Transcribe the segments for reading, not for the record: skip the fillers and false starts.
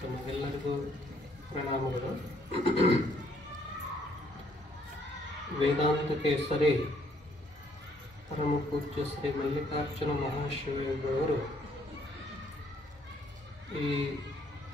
ತಮಗೆಲ್ಲರಿಗೂ ಪ್ರಣಾಮಗಳು. ವೇದಾಂತ ಕೇಸರಿ ಪರಮ ಪೂಜ್ಯ ಶ್ರೀ ಮಲ್ಲಿಕಾರ್ಜುನ ಮಹಾಶಿವಯೋಗಿಯವರು ಈ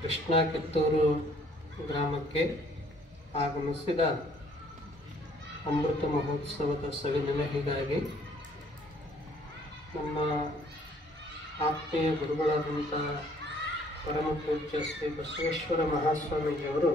ಕೃಷ್ಣ ಕಿತ್ತೂರು ಗ್ರಾಮಕ್ಕೆ ಆಗಮಿಸಿದ ಅಮೃತ ಮಹೋತ್ಸವದ ಸವಿನೆನಹಿಗಾಗಿ ನಮ್ಮ ಆತ್ಮೀಯ ಗುರುಗಳಾದಂಥ ಪರಮ ಪೂಜ್ಯ ಶ್ರೀ ಬಸವೇಶ್ವರ ಮಹಾಸ್ವಾಮೀಜಿಯವರು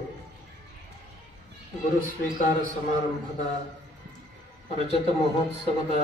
ಗುರು ಸ್ವೀಕಾರ ಸಮಾರಂಭದ ರಜತ ಮಹೋತ್ಸವದ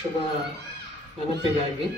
ಶುಭ ನೆನಪಿಗಾಗಿ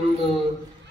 ಇಂದು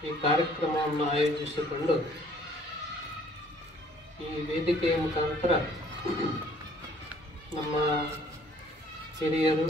ಈ ಕಾರ್ಯಕ್ರಮವನ್ನು ಆಯೋಜಿಸಿಕೊಂಡು ಈ ವೇದಿಕೆಯ ಮುಖಾಂತರ ನಮ್ಮ ಹಿರಿಯರು,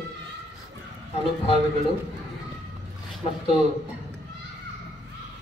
ಅನುಭಾವಿಗಳು ಮತ್ತು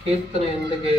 ಕೀರ್ತನೆಯೊಂದಿಗೆ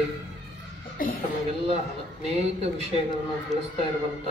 ತಮಗೆಲ್ಲ ಅನೇಕ ವಿಷಯಗಳನ್ನು ತಿಳಿಸ್ತಾ ಇರುವಂಥ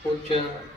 ಪೂಜ್ಯ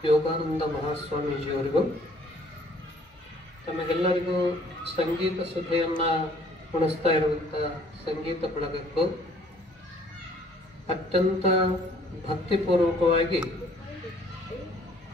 ಯೋಗಾನಂದ ಮಹಾಸ್ವಾಮೀಜಿಯವರಿಗೂ, ತಮಗೆಲ್ಲರಿಗೂ ಸಂಗೀತ ಸುಧೆಯನ್ನು ಉಣಿಸ್ತಾ ಇರುವಂಥ ಸಂಗೀತ ಬಳಗಕ್ಕೂ ಅತ್ಯಂತ ಭಕ್ತಿಪೂರ್ವಕವಾಗಿ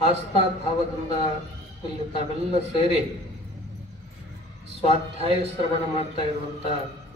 ಆಸ್ಥಾಭಾವದಿಂದ ಇಲ್ಲಿ ತಾವೆಲ್ಲ ಸೇರಿ ಸ್ವಾಧ್ಯಾಯ ಶ್ರವಣ ಮಾಡ್ತಾ ಇರುವಂಥ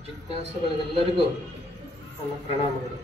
ಜಿಜ್ಞಾಸುಗಳಿಗೆಲ್ಲರಿಗೂ ನನ್ನ ಪ್ರಣಾಮಗಳು.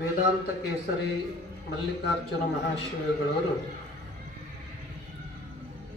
ವೇದಾಂತ ಕೇಸರಿ ಮಲ್ಲಿಕಾರ್ಜುನ ಮಹಾಶಿವಯೋಗಿಗಳವರು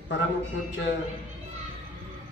ಪರಮ ಪೂಜ್ಯ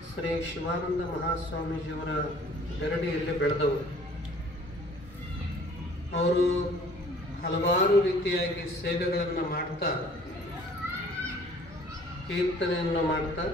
ಶ್ರೀ ಶಿವಾನಂದ ಮಹಾಸ್ವಾಮೀಜಿಯವರ ಗರಡಿಯಲ್ಲಿ ಬೆಳೆದವರು. ಅವರು ಹಲವಾರು ರೀತಿಯಾಗಿ ಸೇವೆಗಳನ್ನು ಮಾಡ್ತಾ, ಕೀರ್ತನೆಯನ್ನು ಮಾಡ್ತಾ,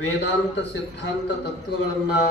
ವೇದಾಂತ ಸಿದ್ಧಾಂತ ತತ್ವಗಳನ್ನು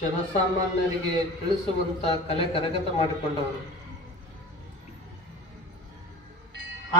ಜನಸಾಮಾನ್ಯರಿಗೆ ತಿಳಿಸುವಂಥ ಕಲೆ ಕರಗತ ಮಾಡಿಕೊಂಡವರು.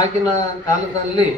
ಆಗಿನ ಕಾಲದಲ್ಲಿ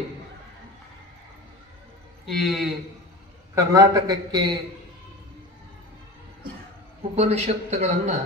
ಈ ಕರ್ನಾಟಕಕ್ಕೆ ಉಪನಿಷತ್ತುಗಳನ್ನು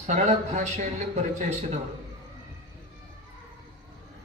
ಸರಳ ಭಾಷೆಯಲ್ಲಿ ಪರಿಚಯಿಸಿದವರು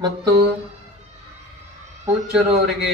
ಮತ್ತು ಪೂಜ್ಯರು ಅವರಿಗೆ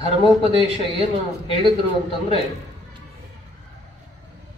ಧರ್ಮೋಪದೇಶ ಏನು ಹೇಳಿದರು ಅಂತಂದರೆ,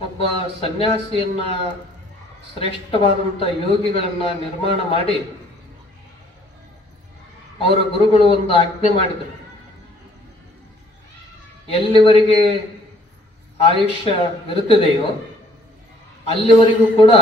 ಒಬ್ಬ ಸನ್ಯಾಸಿಯನ್ನ ಶ್ರೇಷ್ಠವಾದಂಥ ಯೋಗಿಗಳನ್ನು ನಿರ್ಮಾಣ ಮಾಡಿ ಅವರ ಗುರುಗಳು ಒಂದು ಆಜ್ಞೆ ಮಾಡಿದರು. ಎಲ್ಲಿವರೆಗೆ ಆಯುಷ್ಯ ಇರುತ್ತದೆಯೋ ಅಲ್ಲಿವರೆಗೂ ಕೂಡ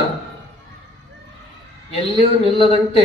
ಎಲ್ಲಿಯೂ ನಿಲ್ಲದಂತೆ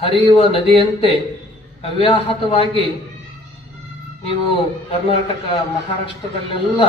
ಹರಿಯುವ ನದಿಯಂತೆ ಅವ್ಯಾಹತವಾಗಿ ನೀವು ಕರ್ನಾಟಕ, ಮಹಾರಾಷ್ಟ್ರದಲ್ಲೆಲ್ಲ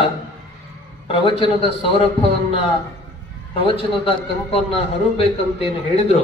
ಪ್ರವಚನದ ಸೌರಭವನ್ನು, ಪ್ರವಚನದ ಕಂಪನ್ನು ಹರಬೇಕಂತೇನು ಹೇಳಿದರು.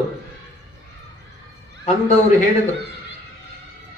ಅಂದವರು ಹೇಳಿದರು,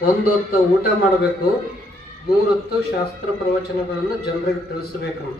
ಒಂದು ಹೊತ್ತು ಊಟ ಮಾಡಬೇಕು, 3 ಹೊತ್ತು ಶಾಸ್ತ್ರ ಪ್ರವಚನಗಳನ್ನು ಜನರಿಗೆ ತಿಳಿಸಬೇಕಂತ.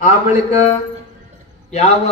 ಆ ಬಳಿಕ ಯಾವ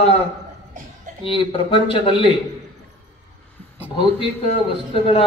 ಈ ಪ್ರಪಂಚದಲ್ಲಿ ಭೌತಿಕ ವಸ್ತುಗಳ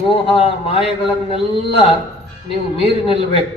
ಮೋಹ ಮಾಯೆಗಳನ್ನೆಲ್ಲ ನೀವು ಮೀರಿ ನಿಲ್ಲಬೇಕು,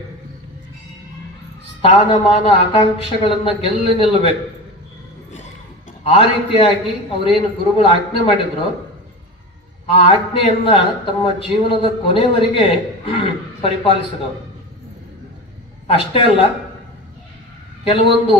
ಸ್ಥಾನಮಾನ ಆಕಾಂಕ್ಷೆಗಳನ್ನು ಗೆಲ್ಲಿ ನಿಲ್ಲಬೇಕು. ಆ ರೀತಿಯಾಗಿ ಅವರೇನು ಗುರುಗಳು ಆಜ್ಞೆ ಮಾಡಿದ್ರು, ಆ ಆಜ್ಞೆಯನ್ನ ತಮ್ಮ ಜೀವನದ ಕೊನೆಯವರೆಗೆ ಪರಿಪಾಲಿಸಿದವರು. ಅಷ್ಟೇ ಅಲ್ಲ, ಕೆಲವೊಂದು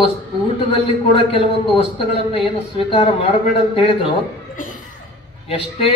ಊಟದಲ್ಲಿ ಕೂಡ ಕೆಲವೊಂದು ವಸ್ತುಗಳನ್ನು ಏನು ಸ್ವೀಕಾರ ಮಾಡಬೇಡ ಅಂತ ಹೇಳಿದ್ರು, ಎಷ್ಟೇ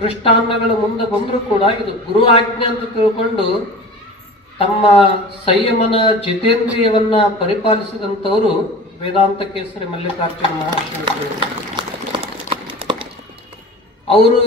ಮೃಷ್ಟಾನ್ನಗಳು ಮುಂದೆ ಬಂದರೂ ಕೂಡ ಇದು ಗುರು ಆಜ್ಞೆ ಅಂತ ತಿಳ್ಕೊಂಡು ತಮ್ಮ ಸಂಯಮನ ಜಿತೇಂದ್ರಿಯವನ್ನ ಪರಿಪಾಲಿಸಿದಂಥವರು ವೇದಾಂತ ಕೇಸರಿ ಮಲ್ಲಿಕಾರ್ಜುನ ಮಹಾಶಿವಯೋಗಿಗಳು. ಅವರು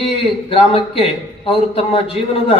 ಈ ಗ್ರಾಮಕ್ಕೆ ಅವರು ತಮ್ಮ ಜೀವನದ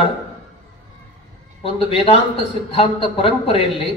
ಒಂದು ವೇದಾಂತ ಸಿದ್ಧಾಂತ ಪರಂಪರೆಯಲ್ಲಿ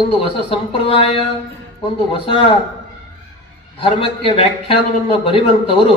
ಒಂದು ಹೊಸ ಸಂಪ್ರದಾಯ, ಒಂದು ಹೊಸ ಧರ್ಮಕ್ಕೆ ವ್ಯಾಖ್ಯಾನವನ್ನು ಬರೆಯುವಂಥವರು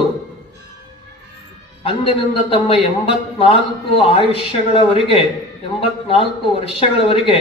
ಅಂದಿನಿಂದ ತಮ್ಮ 84 ಆಯುಷ್ಯಗಳವರೆಗೆ, 84 ವರ್ಷಗಳವರೆಗೆ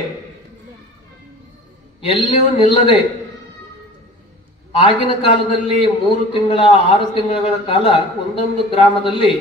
ಎಲ್ಲಿಯೂ ನಿಲ್ಲದೆ, ಆಗಿನ ಕಾಲದಲ್ಲಿ 3 ತಿಂಗಳ 6 ತಿಂಗಳ ಕಾಲ ಒಂದೊಂದು ಗ್ರಾಮದಲ್ಲಿ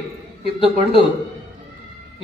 ಇದ್ದುಕೊಂಡು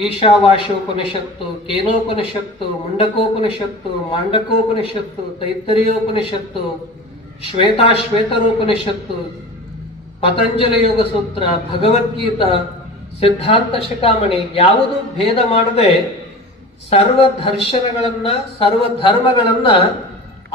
ಈಶಾವಾಸ್ಯೋಪನಿಷತ್ತು, ಕೇನೋಪನಿಷತ್ತು, ಮುಂಡಕೋಪನಿಷತ್ತು, ಮಾಂಡಕೋಪನಿಷತ್ತು, ತೈತ್ತರೀಯೋಪನಿಷತ್ತು, ಶ್ವೇತಾಶ್ವೇತರೋಪನಿಷತ್ತು, ಪತಂಜಲ ಯೋಗ ಸೂತ್ರ, ಭಗವದ್ಗೀತಾ, ಸಿದ್ಧಾಂತ ಶಿಖಾಮಣಿ ಯಾವುದೂ ಭೇದ ಮಾಡದೆ ಸರ್ವ ದರ್ಶನಗಳನ್ನ, ಸರ್ವ ಧರ್ಮಗಳನ್ನ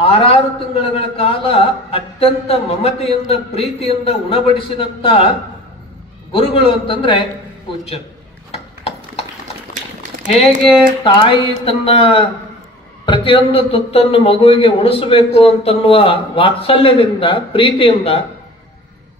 6 ತಿಂಗಳ ಕಾಲ ಅತ್ಯಂತ ಮಮತೆಯಿಂದ, ಪ್ರೀತಿಯಿಂದ ಉಣಬಡಿಸಿದಂತ ಗುರುಗಳು ಅಂತಂದ್ರೆ ಪೂಜ್ಯರು. ಹೇಗೆ ತಾಯಿ ತನ್ನ ಪ್ರತಿಯೊಂದು ತುತ್ತನ್ನು ಮಗುವಿಗೆ ಉಣಿಸಬೇಕು ಅಂತನ್ನುವ ವಾತ್ಸಲ್ಯದಿಂದ, ಪ್ರೀತಿಯಿಂದ,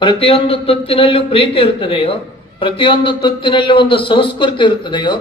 ಪ್ರತಿಯೊಂದು ತುತ್ತಿನಲ್ಲೂ ಪ್ರೀತಿ ಇರ್ತದೆಯೋ, ಪ್ರತಿಯೊಂದು ತುತ್ತಿನಲ್ಲಿ ಒಂದು ಸಂಸ್ಕೃತಿ ಇರ್ತದೆಯೋ,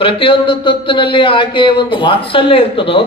ಪ್ರತಿಯೊಂದು ತುತ್ತಿನಲ್ಲಿ ಆಕೆಯ ಒಂದು ವಾತ್ಸಲ್ಯ ಇರ್ತದೋ,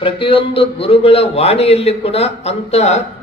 ಪ್ರತಿಯೊಂದು ಗುರುಗಳ ವಾಣಿಯಲ್ಲಿ ಕೂಡ ಅಂತ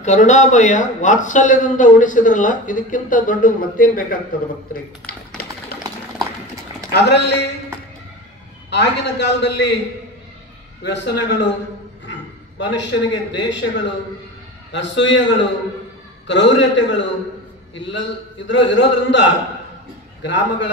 ಕರುಣಾಮಯ ವಾತ್ಸಲ್ಯದಿಂದ ಉಣಿಸಿದ್ರಲ್ಲ, ಇದಕ್ಕಿಂತ ದೊಡ್ಡ ಮತ್ತೇನ್ ಬೇಕಾಗ್ತದೆ ಭಕ್ತರಿಗೆ. ಅದರಲ್ಲಿ ಆಗಿನ ಕಾಲದಲ್ಲಿ ವ್ಯಸನಗಳು, ಮನುಷ್ಯನಿಗೆ ದ್ವೇಷಗಳು, ಅಸೂಯೆಗಳು, ಕ್ರೌರ್ಯತೆಗಳು ಇರೋದ್ರಿಂದ ಗ್ರಾಮಗಳ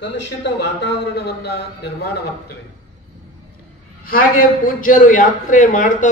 ಕಲುಷಿತ ವಾತಾವರಣವನ್ನ ನಿರ್ಮಾಣವಾಗ್ತವೆ. ಹಾಗೆ ಪೂಜ್ಯರು ಯಾತ್ರೆ ಮಾಡ್ತಾ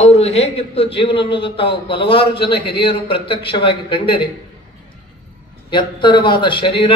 ಅವರು ಹೇಗಿತ್ತು ಜೀವನ ಅನ್ನೋದು ತಾವು ಹಲವಾರು ಜನ ಹಿರಿಯರು ಪ್ರತ್ಯಕ್ಷವಾಗಿ ಕಂಡಿರಿ. ಎತ್ತರವಾದ ಶರೀರ,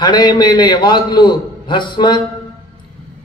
ಹಣೆಯ ಮೇಲೆ ಯಾವಾಗಲೂ ಭಸ್ಮ,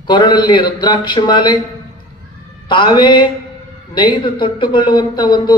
ಕೊರಳಲ್ಲಿ ರುದ್ರಾಕ್ಷಿ ಮಾಲೆ, ತಾವೇ ನೇಯ್ದು ತೊಟ್ಟುಕೊಳ್ಳುವಂತ ಒಂದು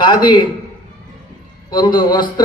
ಖಾದಿ ಒಂದು ವಸ್ತ್ರ,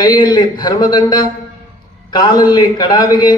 ಕೈಯಲ್ಲಿ ಧರ್ಮದಂಡ, ಕಾಲಲ್ಲಿ ಕಡಾವಿಗೆ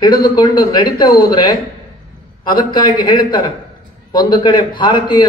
ಹಿಡಿದುಕೊಂಡು ನಡೀತಾ ಹೋದ್ರೆ ಅದಕ್ಕಾಗಿ ಹೇಳ್ತಾರೆ, ಒಂದು ಕಡೆ ಭಾರತೀಯ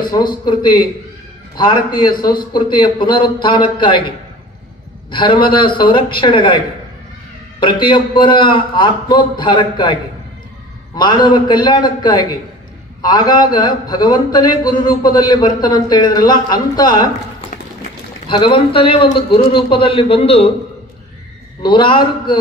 ಸಂಸ್ಕೃತಿಯ ಪುನರುತ್ಥಾನಕ್ಕಾಗಿ, ಧರ್ಮದ ಸಂರಕ್ಷಣೆಗಾಗಿ, ಪ್ರತಿಯೊಬ್ಬರ ಆತ್ಮೋದ್ಧಾರಕ್ಕಾಗಿ, ಮಾನವ ಕಲ್ಯಾಣಕ್ಕಾಗಿ ಆಗಾಗ ಭಗವಂತನೇ ಗುರು ರೂಪದಲ್ಲಿ ಬರ್ತಾನಂತ ಹೇಳಿದ್ರಲ್ಲ, ಅಂತ ಭಗವಂತನೇ ಒಂದು ಗುರು ರೂಪದಲ್ಲಿ ಬಂದು 100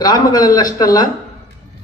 ಗ್ರಾಮಗಳಲ್ಲಷ್ಟಲ್ಲ,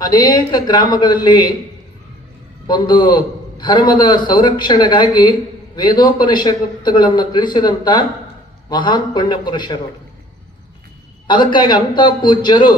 ಅನೇಕ ಗ್ರಾಮಗಳಲ್ಲಿ ಒಂದು ಧರ್ಮದ ಸಂರಕ್ಷಣೆಗಾಗಿ ವೇದೋಪನಿಷತ್ತುಗಳನ್ನು ತಿಳಿಸಿದಂತ ಮಹಾನ್ ಪುಣ್ಯ ಪುರುಷರು. ಅದಕ್ಕಾಗಿ ಅಂತ ಪೂಜ್ಯರು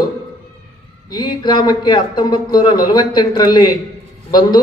ಈ ಗ್ರಾಮಕ್ಕೆ 1948ರಲ್ಲಿ ಬಂದು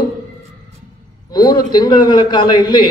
3 ತಿಂಗಳುಗಳ ಕಾಲ ಇಲ್ಲಿ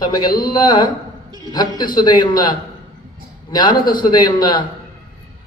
ತಮಗೆಲ್ಲ ಭಕ್ತಿ ಸುಧೆಯನ್ನ, ಜ್ಞಾನದ ಸುಧೆಯನ್ನ,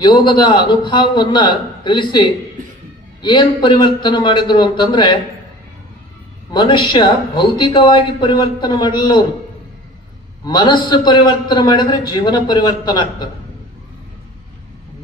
ಯೋಗದ ಅನುಭವವನ್ನ ತಿಳಿಸಿ ಏನ್ ಪರಿವರ್ತನೆ ಮಾಡಿದ್ರು ಅಂತಂದ್ರೆ, ಮನುಷ್ಯ ಭೌತಿಕವಾಗಿ ಪರಿವರ್ತನೆ ಮಾಡಲಿಲ್ಲ ಅವರು, ಮನಸ್ಸು ಪರಿವರ್ತನೆ ಮಾಡಿದ್ರೆ ಜೀವನ ಪರಿವರ್ತನೆ ಆಗ್ತದೆ.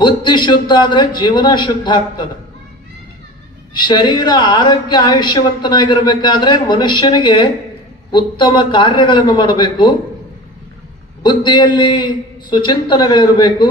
ಬುದ್ಧಿ ಶುದ್ಧ ಆದ್ರೆ ಜೀವನ ಶುದ್ಧ ಆಗ್ತದೆ. ಶರೀರ ಆರೋಗ್ಯ ಆಯುಷ್ಯವಂತನಾಗಿರಬೇಕಾದ್ರೆ ಮನುಷ್ಯನಿಗೆ ಉತ್ತಮ ಕಾರ್ಯಗಳನ್ನು ಮಾಡಬೇಕು, ಬುದ್ಧಿಯಲ್ಲಿ ಸುಚಿಂತನಗಳಿರಬೇಕು,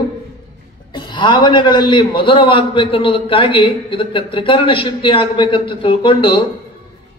ಭಾವನೆಗಳಲ್ಲಿ ಮಧುರವಾಗಬೇಕು ಅನ್ನೋದಕ್ಕಾಗಿ ಇದಕ್ಕೆ ತ್ರಿಕರಣ ಶುದ್ಧಿ ಆಗಬೇಕಂತ ತಿಳ್ಕೊಂಡು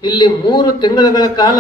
ಇಲ್ಲಿ 3 ತಿಂಗಳುಗಳ ಕಾಲ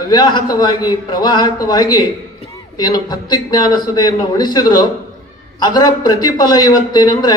ಅವ್ಯಾಹತವಾಗಿ ಪ್ರವಾಹತವಾಗಿ ಏನು ಭಕ್ತಿ ಜ್ಞಾನ ಸುಧೆಯನ್ನು ಉಣಿಸಿದ್ರು. ಅದರ ಪ್ರತಿಫಲ ಇವತ್ತೇನೆಂದ್ರೆ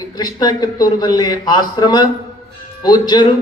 ಈ ಕೃಷ್ಣ ಕಿತ್ತೂರದಲ್ಲಿ ಆಶ್ರಮ, ಪೂಜ್ಯರು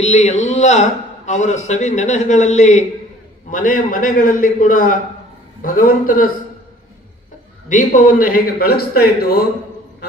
ಇಲ್ಲಿ ಎಲ್ಲ ಅವರ ಸವಿ ನೆನಹುಗಳಲ್ಲಿ ಮನೆಗಳಲ್ಲಿ ಕೂಡ ಭಗವಂತನ ದೀಪವನ್ನು ಹೇಗೆ ಬೆಳಗಿಸ್ತಾ ಇದ್ವು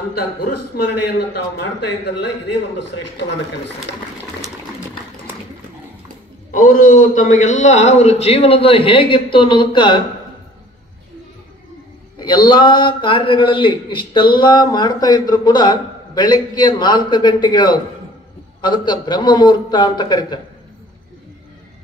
ಅಂತ ಗುರುಸ್ಮರಣೆಯನ್ನು ತಾವು ಮಾಡ್ತಾ ಇದ್ದರಲ್ಲ, ಇದೇ ಒಂದು ಶ್ರೇಷ್ಠವಾದ ಕೆಲಸ. ಅವರು ತಮಗೆಲ್ಲ ಅವರ ಜೀವನದ ಹೇಗಿತ್ತು ಅನ್ನೋದಕ್ಕ ಎಲ್ಲಾ ಕಾರ್ಯಗಳಲ್ಲಿ ಇಷ್ಟೆಲ್ಲ ಮಾಡ್ತಾ ಇದ್ರು ಕೂಡ ಬೆಳಗ್ಗೆ 4 ಗಂಟೆಗೆ ಅದಕ್ಕೆ ಬ್ರಹ್ಮ ಮುಹೂರ್ತ ಅಂತ ಕರೀತಾರೆ.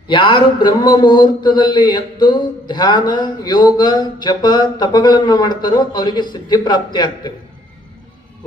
ಯಾರು ಬ್ರಹ್ಮ ಮುಹೂರ್ತದಲ್ಲಿ ಎದ್ದು ಧ್ಯಾನ, ಯೋಗ, ಜಪ, ತಪಗಳನ್ನು ಮಾಡ್ತಾರೋ ಅವರಿಗೆ ಸಿದ್ಧಿ ಪ್ರಾಪ್ತಿ ಆಗ್ತದೆ,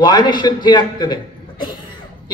ವಾಣಿ ಶುದ್ಧಿ ಆಗ್ತದೆ.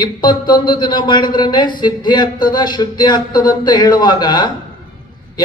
21 ದಿನ ಮಾಡಿದ್ರೇನೆ ಸಿದ್ಧಿ ಆಗ್ತದ, ಶುದ್ಧಿ ಆಗ್ತದಂತ ಹೇಳುವಾಗ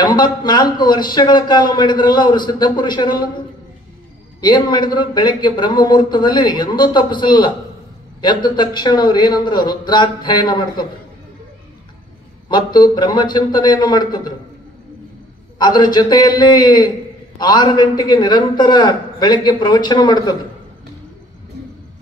84 ವರ್ಷಗಳ ಕಾಲ ಮಾಡಿದ್ರಲ್ಲ ಅವರು ಸಿದ್ಧ ಪುರುಷರಲ್ಲ. ಏನ್ ಮಾಡಿದ್ರು? ಬೆಳಗ್ಗೆ ಬ್ರಹ್ಮ ಮುಹೂರ್ತದಲ್ಲಿ ಎಂದೂ ತಪ್ಪಿಸಲಿಲ್ಲ. ಎದ್ದ ತಕ್ಷಣ ಅವ್ರು ಏನಂದ್ರೆ ರುದ್ರಾಧ್ಯಯನ ಮಾಡ್ತಿದ್ರು ಮತ್ತು ಬ್ರಹ್ಮಚಿಂತನೆಯನ್ನು ಮಾಡ್ತಿದ್ರು. ಅದರ ಜೊತೆಯಲ್ಲಿ 6 ಗಂಟೆಗೆ ನಿರಂತರ ಬೆಳಗ್ಗೆ ಪ್ರವಚನ ಮಾಡ್ತಿದ್ರು.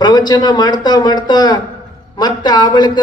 ಪ್ರವಚನ ಮಾಡ್ತಾ ಮಾಡ್ತಾ ಮತ್ತೆ ಆ ಬಳಿಕ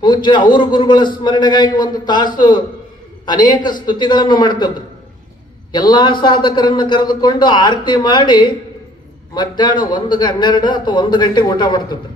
ಪೂಜ್ಯ ಅವ್ರ ಗುರುಗಳ ಸ್ಮರಣೆಗಾಗಿ 1 ತಾಸು ಅನೇಕ ಸ್ತುತಿಗಳನ್ನು ಮಾಡ್ತಿದ್ರು. ಎಲ್ಲಾ ಸಾಧಕರನ್ನು ಕರೆದುಕೊಂಡು ಆರತಿ ಮಾಡಿ ಮಧ್ಯಾಹ್ನ 12 ಅಥವಾ 1 ಗಂಟೆಗೆ ಊಟ ಮಾಡ್ತಿದ್ರು.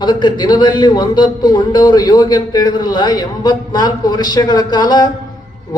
ಅದಕ್ಕೆ ದಿನದಲ್ಲಿ ಒಂದೊತ್ತು ಉಂಡವರು ಯೋಗಿ ಅಂತ ಹೇಳಿದ್ರಲ್ಲ, 84 ವರ್ಷಗಳ ಕಾಲ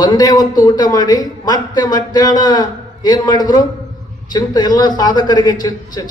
ಒಂದೇ ಹೊತ್ತು ಊಟ ಮಾಡಿ ಮತ್ತೆ ಮಧ್ಯಾಹ್ನ ಏನ್ ಮಾಡಿದ್ರು, ಎಲ್ಲ ಸಾಧಕರಿಗೆ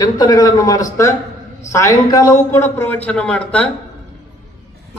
ಚಿಂತನೆಗಳನ್ನು ಮಾಡಿಸ್ತಾ ಸಾಯಂಕಾಲವೂ ಕೂಡ ಪ್ರವಚನ ಮಾಡ್ತಾ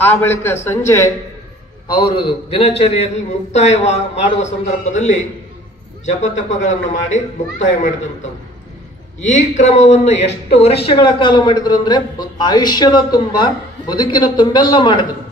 ಆ ಬಳಿಕ ಸಂಜೆ ಅವರು ದಿನಚರಿಯಲ್ಲಿ ಮುಕ್ತಾಯ ಮಾಡುವ ಸಂದರ್ಭದಲ್ಲಿ ಜಪತಪಗಳನ್ನು ಮಾಡಿ ಮುಕ್ತಾಯ ಮಾಡಿದಂಥವ್ರು. ಈ ಕ್ರಮವನ್ನು ಎಷ್ಟು ವರ್ಷಗಳ ಕಾಲ ಮಾಡಿದ್ರು ಅಂದ್ರೆ ಆಯುಷ್ಯದ ಬದುಕಿನ ತುಂಬೆಲ್ಲ ಮಾಡಿದ್ರು.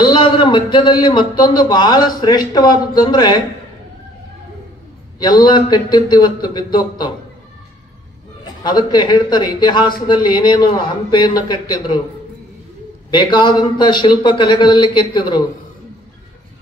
ಎಲ್ಲದರ ಮಧ್ಯದಲ್ಲಿ ಮತ್ತೊಂದು ಬಹಳ ಶ್ರೇಷ್ಠವಾದದ್ದಂದ್ರೆ ಎಲ್ಲ ಕಟ್ಟಿದ್ದಿವತ್ತು ಬಿದ್ದೋಗ್ತಾವ. ಅದಕ್ಕೆ ಹೇಳ್ತಾರೆ, ಇತಿಹಾಸದಲ್ಲಿ ಏನೇನು ಹಂಪೆಯನ್ನು ಕಟ್ಟಿದ್ರು, ಬೇಕಾದಂತ ಶಿಲ್ಪ ಕಲೆಗಳಲ್ಲಿ ಕೆತ್ತಿದ್ರು,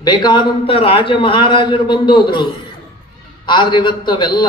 ಬೇಕಾದಂತ ರಾಜ ಮಹಾರಾಜರು ಬಂದೋದ್ರು. ಆದ್ರೆ ಇವತ್ತವೆಲ್ಲ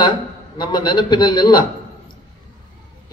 ನಮ್ಮ ನೆನಪಿನಲ್ಲಿಲ್ಲ.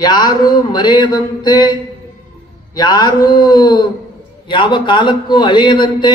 ಯಾರು ಮರೆಯದಂತೆ, ಯಾರು ಯಾವ ಕಾಲಕ್ಕೂ ಅಳಿಯದಂತೆ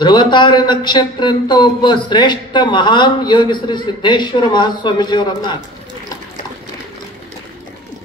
ಧ್ರುವತಾರೆ ನಕ್ಷತ್ರ ಅಂತ ಒಬ್ಬ ಶ್ರೇಷ್ಠ ಮಹಾನ್ ಯೋಗಿ ಶ್ರೀ ಸಿದ್ದೇಶ್ವರ ಮಹಾಸ್ವಾಮೀಜಿಯವರನ್ನ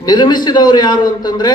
ನಿರ್ಮಿಸಿದವರು ಯಾರು ಅಂತಂದ್ರೆ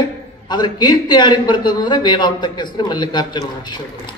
ಅದರ ಕೀರ್ತಿ ಯಾರಿಗೆ ಬರ್ತದಂದ್ರೆ ವೇದಾಂತ ಕೇಸರಿ ಮಲ್ಲಿಕಾರ್ಜುನ ಮಹರ್ಷಿಯವರು.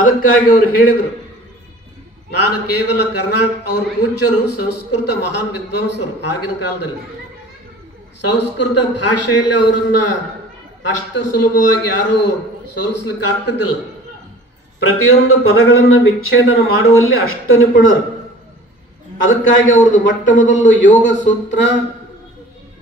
ಅದಕ್ಕಾಗಿ ಅವರು ಹೇಳಿದ್ರು, ನಾನು ಕೇವಲ ಅವ್ರ ಪೂಜ್ಯರು ಸಂಸ್ಕೃತ ಮಹಾನ್ ವಿದ್ವಾಂಸರು. ಆಗಿನ ಕಾಲದಲ್ಲಿ ಸಂಸ್ಕೃತ ಭಾಷೆಯಲ್ಲಿ ಅವರನ್ನ ಅಷ್ಟು ಸುಲಭವಾಗಿ ಯಾರು ಸೋಲಿಸ್ಲಿಕ್ಕೆ ಆಗ್ತಿದ್ದಿಲ್ಲ. ಪ್ರತಿಯೊಂದು ಪದಗಳನ್ನ ವಿಚ್ಛೇದನ ಮಾಡುವಲ್ಲಿ ಅಷ್ಟು ನಿಪುಣರು. ಅದಕ್ಕಾಗಿ ಅವ್ರದ್ದು ಮೊಟ್ಟ ಮೊದಲು ಯೋಗ ಸೂತ್ರ,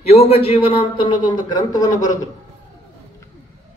ಯೋಗ ಜೀವನ ಅಂತ ಅನ್ನೋದೊಂದು ಗ್ರಂಥವನ್ನು ಬರೆದ್ರು.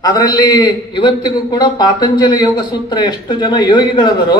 ಅದರಲ್ಲಿ ಇವತ್ತಿಗೂ ಕೂಡ ಪಾತಂಜಲಿ ಯೋಗ ಸೂತ್ರ ಎಷ್ಟು ಜನ ಯೋಗಿಗಳದರೋ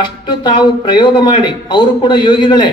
ಅಷ್ಟು ತಾವು ಪ್ರಯೋಗ ಮಾಡಿ, ಅವರು ಕೂಡ ಯೋಗಿಗಳೇ.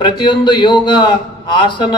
ಪ್ರತಿಯೊಂದು ಯೋಗ, ಆಸನ,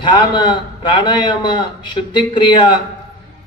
ಧ್ಯಾನ, ಪ್ರಾಣಾಯಾಮ, ಶುದ್ಧಿಕ್ರಿಯಾ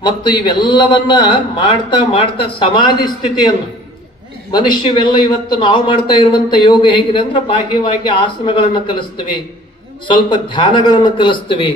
ಮತ್ತು ಇವೆಲ್ಲವನ್ನ ಮಾಡ್ತಾ ಮಾಡ್ತಾ ಸಮಾಧಿ ಸ್ಥಿತಿಯನ್ನು ಮನುಷ್ಯವೆಲ್ಲ ಇವತ್ತು ನಾವು ಮಾಡ್ತಾ ಇರುವಂತ ಯೋಗ ಹೇಗಿದೆ ಅಂದ್ರೆ ಬಾಹ್ಯವಾಗಿ ಆಸನಗಳನ್ನು ಕಲಿಸ್ತೀವಿ, ಸ್ವಲ್ಪ ಧ್ಯಾನಗಳನ್ನು ಕಲಿಸ್ತೀವಿ.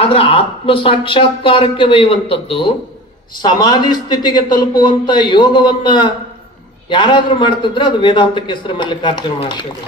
ಆದ್ರೆ ಆತ್ಮ ಸಾಕ್ಷಾತ್ಕಾರಕ್ಕೆ ಒಯ್ಯುವಂಥದ್ದು, ಸಮಾಧಿ ಸ್ಥಿತಿಗೆ ತಲುಪುವಂತ ಯೋಗವನ್ನ ಯಾರಾದ್ರೂ ಮಾಡ್ತಿದ್ರೆ ಅದು ವೇದಾಂತ ಕೇಸರಿ ಮಲ್ಲಿಕಾರ್ಜುನ ಮಹರ್ಷಿಗಳು.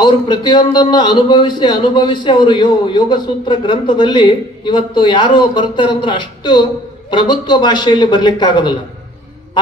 ಅವರು ಪ್ರತಿಯೊಂದನ್ನ ಅನುಭವಿಸಿ ಅನುಭವಿಸಿ ಅವರು ಯೋಗ ಸೂತ್ರ ಗ್ರಂಥದಲ್ಲಿ ಇವತ್ತು ಯಾರು ಬರ್ತಾರಂದ್ರೆ ಅಷ್ಟು ಪ್ರಭುತ್ವ ಭಾಷೆಯಲ್ಲಿ ಬರ್ಲಿಕ್ಕಾಗೋದಿಲ್ಲ,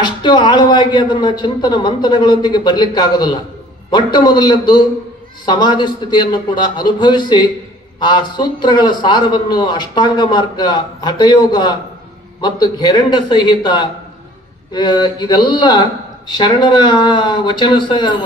ಅಷ್ಟು ಆಳವಾಗಿ ಅದನ್ನ ಚಿಂತನ ಮಂಥನಗಳೊಂದಿಗೆ ಬರ್ಲಿಕ್ಕಾಗೋದಿಲ್ಲ. ಮೊಟ್ಟ ಮೊದಲದ್ದು ಸಮಾಧಿ ಸ್ಥಿತಿಯನ್ನು ಕೂಡ ಅನುಭವಿಸಿ ಆ ಸೂತ್ರಗಳ ಸಾರವನ್ನು ಅಷ್ಟಾಂಗ ಮಾರ್ಗ, ಹಠಯೋಗ ಮತ್ತು ಘೆರಂಡ ಸಂಹಿತ, ಇದೆಲ್ಲ ಶರಣರ ವಚನ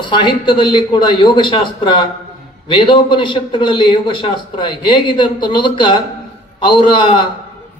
ಸಾಹಿತ್ಯದಲ್ಲಿ ಕೂಡ ಯೋಗಶಾಸ್ತ್ರ, ವೇದೋಪನಿಷತ್ತುಗಳಲ್ಲಿ ಯೋಗಶಾಸ್ತ್ರ ಹೇಗಿದೆ ಅಂತ ಅನ್ನೋದಕ್ಕ ಅವರ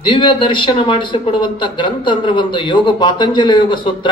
ದಿವ್ಯ ದರ್ಶನ ಮಾಡಿಸಿಕೊಡುವಂತ ಗ್ರಂಥ ಅಂದ್ರೆ ಒಂದು ಯೋಗ ಪಾತಂಜಲಿ ಯೋಗ ಸೂತ್ರ.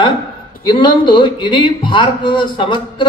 ಇನ್ನೊಂದು ಇಡೀ ಭಾರತದ ಸಮಗ್ರ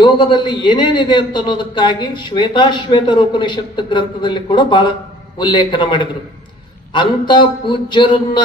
ಯೋಗದಲ್ಲಿ ಏನೇನಿದೆ ಅಂತ ಅನ್ನೋದಕ್ಕಾಗಿ ಶ್ವೇತಾಶ್ವೇತರ ಉಪನಿಷತ್ತು ಗ್ರಂಥದಲ್ಲಿ ಕೂಡ ಬಹಳ ಉಲ್ಲೇಖನ ಮಾಡಿದ್ರು. ಅಂತ ಪೂಜ್ಯರನ್ನ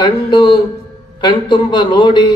ಕಂಡು ಕಣ್ತುಂಬ ನೋಡಿ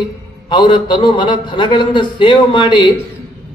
ಅವರ ತನು ಮನ ಧನಗಳಿಂದ ಸೇವೆ ಮಾಡಿ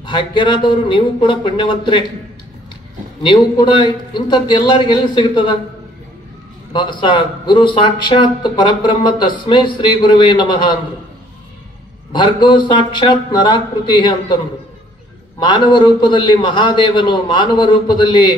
ಭಾಗ್ಯರಾದವರು ನೀವು ಕೂಡ ಪುಣ್ಯವಂತರೇ. ನೀವು ಕೂಡ ಇಂಥದ್ದು ಎಲ್ಲರಿಗೂ ಎಲ್ಲಿ ಸಿಗ್ತದ? ಗುರು ಸಾಕ್ಷಾತ್ ಪರಬ್ರಹ್ಮ ತಸ್ಮೈ ಶ್ರೀ ಗುರುವೇ ನಮಃ ಅಂದ್ರು. ಭರ್ಗೋ ಸಾಕ್ಷಾತ್ ನರಾಕೃತಿ ಅಂತಂದ್ರು. ಮಾನವ ರೂಪದಲ್ಲಿ ಮಹಾದೇವನು, ಮಾನವ ರೂಪದಲ್ಲಿ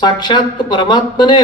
ಸಾಕ್ಷಾತ್ ಪರಮಾತ್ಮನೇ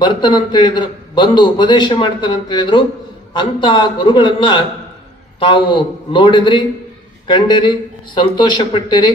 ಬರ್ತಾನಂತ ಹೇಳಿದ್ರು, ಬಂದು ಉಪದೇಶ ಮಾಡ್ತಾನಂತ ಹೇಳಿದ್ರು. ಅಂತ ಗುರುಗಳನ್ನ ತಾವು ನೋಡಿದ್ರಿ, ಕಂಡಿರಿ, ಸಂತೋಷ ಪಟ್ಟಿರಿ.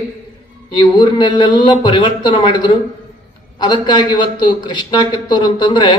ಈ ಊರಿನಲ್ಲೆಲ್ಲ ಪರಿವರ್ತನೆ ಮಾಡಿದ್ರು. ಅದಕ್ಕಾಗಿ ಇವತ್ತು ಕೃಷ್ಣ ಕಿತ್ತೂರು ಅಂತಂದ್ರೆ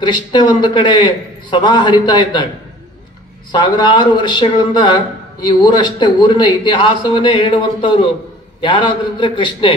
ಕೃಷ್ಣ ಒಂದು ಕಡೆ ಸದಾ ಹರಿತಾ ಇದ್ದಾಳೆ. ಸಾವಿರಾರು ವರ್ಷಗಳಿಂದ ಈ ಊರಷ್ಟೇ, ಊರಿನ ಇತಿಹಾಸವನ್ನೇ ಹೇಳುವಂತವ್ರು ಯಾರಾದ್ರಿದ್ರೆ ಕೃಷ್ಣೆ.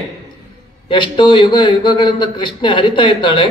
ಎಷ್ಟೋ ಯುಗಗಳಿಂದ ಕೃಷ್ಣೆ ಹರಿತಾ ಇದ್ದಾಳೆ.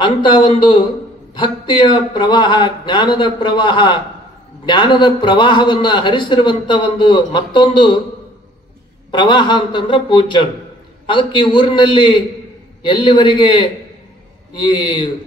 ಅಂತ ಒಂದು ಭಕ್ತಿಯ ಪ್ರವಾಹ, ಜ್ಞಾನದ ಪ್ರವಾಹವನ್ನ ಹರಿಸಿರುವಂತ ಒಂದು ಮತ್ತೊಂದು ಪ್ರವಾಹ ಅಂತಂದ್ರೆ ಪೂಜ್ಯರು. ಅದಕ್ಕೆ ಈ ಊರಿನಲ್ಲಿ ಎಲ್ಲಿವರೆಗೆ ಈ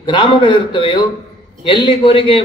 ಗ್ರಾಮಗಳಿರ್ತವೆಯೋ, ಎಲ್ಲಿವರೆಗೆ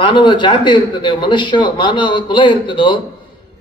ಮಾನವ ಜಾತಿ ಇರ್ತದೆಯೋ, ಮಾನವ ಕುಲ ಇರ್ತದೋ,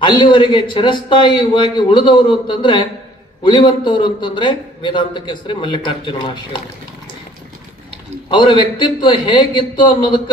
ಅಲ್ಲಿವರೆಗೆ ಚಿರಸ್ಥಾಯಿಯಾಗಿ ಉಳಿದವರು ಅಂತಂದ್ರೆ, ಉಳಿವಂತವರು ಅಂತಂದ್ರೆ ವೇದಾಂತ ಕೇಸರಿ ಮಲ್ಲಿಕಾರ್ಜುನ ಮಹರ್ಷಿ. ಅವರ ವ್ಯಕ್ತಿತ್ವ ಹೇಗಿತ್ತು ಅನ್ನೋದಕ್ಕ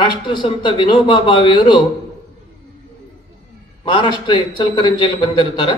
ರಾಷ್ಟ್ರಸಂತ ವಿನೋಬಾ ಭಾವೆಯವರು ಮಹಾರಾಷ್ಟ್ರ ಇಚ್ಚಲ್ಕರಂಜಿಯಲ್ಲಿ ಬಂದಿರ್ತಾರೆ.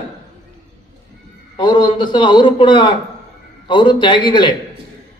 ಅವರು ಒಂದು ಸಲ ಅವರು ಕೂಡ ಅವರು ತ್ಯಾಗಿಗಳೇ,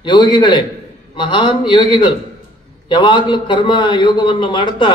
ಯೋಗಿಗಳೇ, ಮಹಾನ್ ಯೋಗಿಗಳು. ಯಾವಾಗಲೂ ಕರ್ಮ ಯೋಗವನ್ನು ಮಾಡ್ತಾ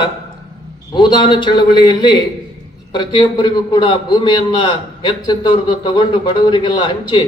ಭೂದಾನ ಚಳವಳಿಯಲ್ಲಿ ಪ್ರತಿಯೊಬ್ಬರಿಗೂ ಕೂಡ ಭೂಮಿಯನ್ನ ಹೆಚ್ಚಿದ್ದವ್ರದ್ದು ತಗೊಂಡು ಬಡವರಿಗೆಲ್ಲ ಹಂಚಿ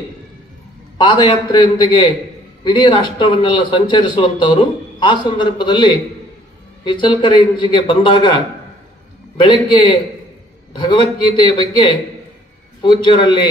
ಪಾದಯಾತ್ರೆಯೊಂದಿಗೆ ಇಡೀ ರಾಷ್ಟ್ರವನ್ನೆಲ್ಲ ಸಂಚರಿಸುವಂತವರು. ಆ ಸಂದರ್ಭದಲ್ಲಿ ಇಚಲಕರಂಜಿಗೆ ಬಂದಾಗ ಬೆಳಗ್ಗೆ ಭಗವದ್ಗೀತೆಯ ಬಗ್ಗೆ ಪೂಜ್ಯರಲ್ಲಿ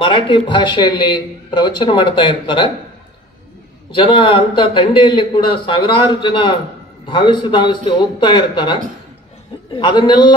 ಮರಾಠಿ ಭಾಷೆಯಲ್ಲಿ ಪ್ರವಚನ ಮಾಡ್ತಾ ಇರ್ತಾರೆ. ಜನ ಅಂತ ದಂಡೆಯಲ್ಲಿ ಕೂಡ ಸಾವಿರಾರು ಜನ ಧಾವಿಸಿ ಹೋಗ್ತಾ ಇರ್ತಾರ. ಅದನ್ನೆಲ್ಲ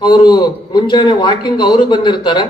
ಅವರು ಮುಂಜಾನೆ ವಾಕಿಂಗ್ ಅವರು ಬಂದಿರ್ತಾರೆ.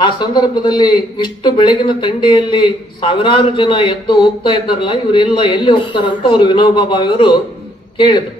ಆ ಸಂದರ್ಭದಲ್ಲಿ ಇಷ್ಟು ಬೆಳಗಿನ ತಂಡಿಯಲ್ಲಿ ಸಾವಿರಾರು ಜನ ಎದ್ದು ಹೋಗ್ತಾ ಇದ್ದಾರಲ್ಲ, ಇವರೆಲ್ಲ ಎಲ್ಲಿ ಹೋಗ್ತಾರಂತ ಅವರು ವಿನೋಬಾ ಭಾವೆಯವರು ಕೇಳಿದ್ರು.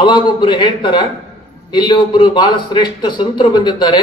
ಅವಾಗ ಒಬ್ರು ಹೇಳ್ತಾರ, ಇಲ್ಲಿ ಒಬ್ರು ಬಹಳ ಶ್ರೇಷ್ಠ ಸಂತರು ಬಂದಿದ್ದಾರೆ,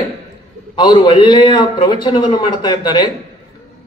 ಅವರು ಒಳ್ಳೆಯ ಪ್ರವಚನವನ್ನು ಮಾಡ್ತಾ ಇದ್ದಾರೆ,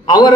ಅವರ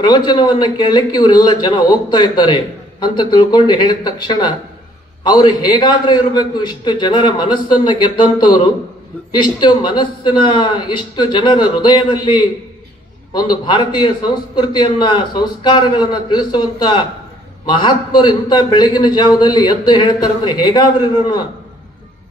ಪ್ರವಚನವನ್ನ ಕೇಳಲಿಕ್ಕೆ ಇವರೆಲ್ಲ ಜನ ಹೋಗ್ತಾ ಇದ್ದಾರೆ ಅಂತ ತಿಳ್ಕೊಂಡು ಹೇಳಿದ ತಕ್ಷಣ ಅವರು ಹೇಗಾದ್ರೂ ಇರಬೇಕು, ಇಷ್ಟು ಜನರ ಮನಸ್ಸನ್ನ ಗೆದ್ದಂತವರು, ಇಷ್ಟು ಜನರ ಹೃದಯದಲ್ಲಿ ಒಂದು ಭಾರತೀಯ ಸಂಸ್ಕೃತಿಯನ್ನ ಸಂಸ್ಕಾರಗಳನ್ನ ತಿಳಿಸುವಂತ ಮಹಾತ್ಮರು ಇಂಥ ಬೆಳಗಿನ ಜಾವದಲ್ಲಿ ಎದ್ದು ಹೇಳ್ತಾರಂದ್ರೆ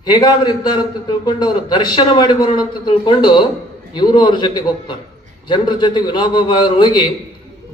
ಹೇಗಾದ್ರೂ ಇದ್ದಾರಂತ ತಿಳ್ಕೊಂಡು ಅವರು ದರ್ಶನ ಮಾಡಿ ಬರೋಣ ಅಂತ ತಿಳ್ಕೊಂಡು ಇವರು ಅವ್ರ ಜೊತೆಗೆ ಹೋಗ್ತಾರೆ. ಜನರ ಜೊತೆಗೆ ವಿನೋಬಾ ಭಾವೆ ಹೋಗಿ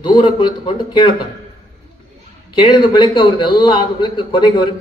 ದೂರ ಕುಳಿತುಕೊಂಡು ಕೇಳ್ತಾರೆ. ಕೇಳಿದ ಬಳಿಕ ಅವ್ರದ್ದೆಲ್ಲ ಆದ ಬಳಿಕ ಕೊನೆಗೆ ಅವ್ರಿಗೆ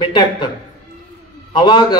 ಭೇಟಿ ಆಗ್ತಾರೆ. ಅವಾಗ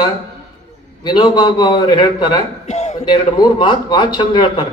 ವಿನೋಬಾ ಭಾವೆ ಹೇಳ್ತಾರೆ, ಒಂದೆರಡು ಮೂರು ಮಾತು ಬಹಳ ಚಂದ ಹೇಳ್ತಾರೆ.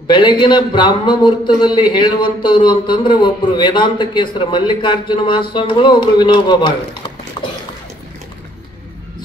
ಬೆಳಗಿನ ಬ್ರಾಹ್ಮ ಮುಹೂರ್ತದಲ್ಲಿ ಹೇಳುವಂತವ್ರು ಅಂತಂದ್ರೆ ಒಬ್ರು ವೇದಾಂತ ಕೇಸರ ಮಲ್ಲಿಕಾರ್ಜುನ ಮಹಾಸ್ವಾಮಿಗಳು, ಒಬ್ರು ವಿನೋಬಾ ಭಾವೆ.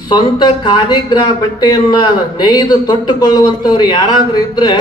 ಸ್ವಂತ ಬಟ್ಟೆಯನ್ನ ನೇಯ್ದು ತೊಟ್ಟುಕೊಳ್ಳುವಂತವ್ರು ಯಾರಾದ್ರೂ ಇದ್ರೆ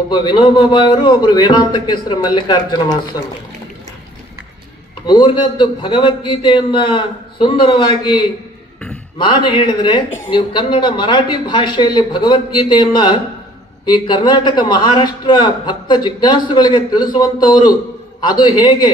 ಒಬ್ಬ ವಿನೋಬಾ ಭಾವೆಯವರು, ಒಬ್ರು ವೇದಾಂತ ಕೇಸರ ಮಲ್ಲಿಕಾರ್ಜುನ ಮಹಾಸ್ವಾಮಿ. ಮೂರನೇದ್ದು ಭಗವದ್ಗೀತೆಯನ್ನ ಸುಂದರವಾಗಿ ನಾನು ಹೇಳಿದ್ರೆ, ನೀವು ಕನ್ನಡ ಮರಾಠಿ ಭಾಷೆಯಲ್ಲಿ ಭಗವದ್ಗೀತೆಯನ್ನ ಈ ಕರ್ನಾಟಕ ಮಹಾರಾಷ್ಟ್ರ ಭಕ್ತ ಜಿಜ್ಞಾಸುಗಳಿಗೆ ತಿಳಿಸುವಂತವರು, ಅದು ಹೇಗೆ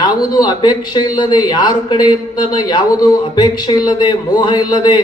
ಯಾವುದೂ ಅಪೇಕ್ಷೆ ಇಲ್ಲದೆ, ಯಾರ ಕಡೆಯಿಂದ ಯಾವುದೂ ಅಪೇಕ್ಷೆ ಇಲ್ಲದೆ, ಮೋಹ ಇಲ್ಲದೆ,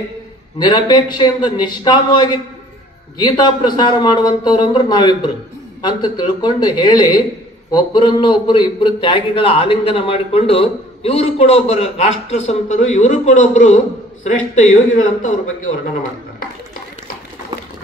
ನಿರಪೇಕ್ಷೆಯಿಂದ ನಿಷ್ಕಾಮವಾಗಿ ಗೀತಾ ಪ್ರಸಾರ ಮಾಡುವಂತವ್ರು ಅಂದ್ರೆ ನಾವಿಬ್ರು ಅಂತ ತಿಳ್ಕೊಂಡು ಹೇಳಿ ಒಬ್ಬರು ಇಬ್ರು ತ್ಯಾಗಿಗಳ ಆಲಿಂಗನ ಮಾಡಿಕೊಂಡು ಇವರು ಕೂಡ ಒಬ್ಬರು ರಾಷ್ಟ್ರ ಸಂತರು, ಇವರು ಕೂಡ ಒಬ್ರು ಶ್ರೇಷ್ಠ ಯೋಗಿಗಳಂತ ಅವ್ರ ಬಗ್ಗೆ ವರ್ಣನೆ ಮಾಡ್ತಾರೆ.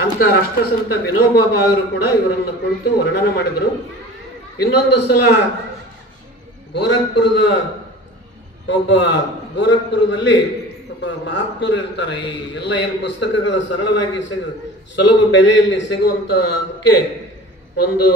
ಅಂತ ರಾಷ್ಟ್ರ ಸಂತ ವಿನೋಬಾ ಭಾವೆಯವರು ಕೂಡ ಇವರನ್ನು ಕುರಿತು ವರ್ಣನೆ ಮಾಡಿದ್ರು. ಇನ್ನೊಂದು ಸಲ ಗೋರಖ್ಪುರದಲ್ಲಿ ಒಬ್ಬ ಮಹಾತ್ಮರು ಇರ್ತಾರೆ. ಈ ಎಲ್ಲ ಏನು ಪುಸ್ತಕಗಳ ಸರಳವಾಗಿ ಸುಲಭ ಬೆಲೆಯಲ್ಲಿ ಸಿಗುವಂತಕ್ಕೆ ಒಂದು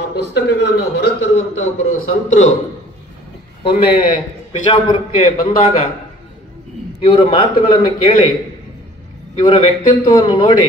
ಆ ಪುಸ್ತಕಗಳನ್ನು ಹೊರತರುವಂತ ಒಬ್ಬರು ಸಂತರು ಒಮ್ಮೆ ಬಿಜಾಪುರಕ್ಕೆ ಬಂದಾಗ ಇವರ ಮಾತುಗಳನ್ನು ಕೇಳಿ ಇವರ ವ್ಯಕ್ತಿತ್ವವನ್ನು ನೋಡಿ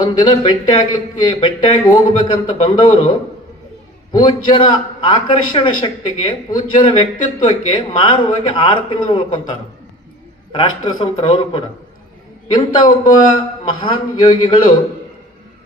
ಒಂದಿನ ಭೇಟಿಯಾಗಿ ಹೋಗ್ಬೇಕಂತ ಬಂದವರು ಪೂಜ್ಯರ ಆಕರ್ಷಣ ಶಕ್ತಿಗೆ, ಪೂಜ್ಯರ ವ್ಯಕ್ತಿತ್ವಕ್ಕೆ ಮಾರುವಾಗಿ 6 ತಿಂಗಳು ಉಳ್ಕೊಂತಾರೆ ರಾಷ್ಟ್ರ ಸಂತರವರು ಕೂಡ. ಇಂಥ ಒಬ್ಬ ಮಹಾನ್ ಯೋಗಿಗಳು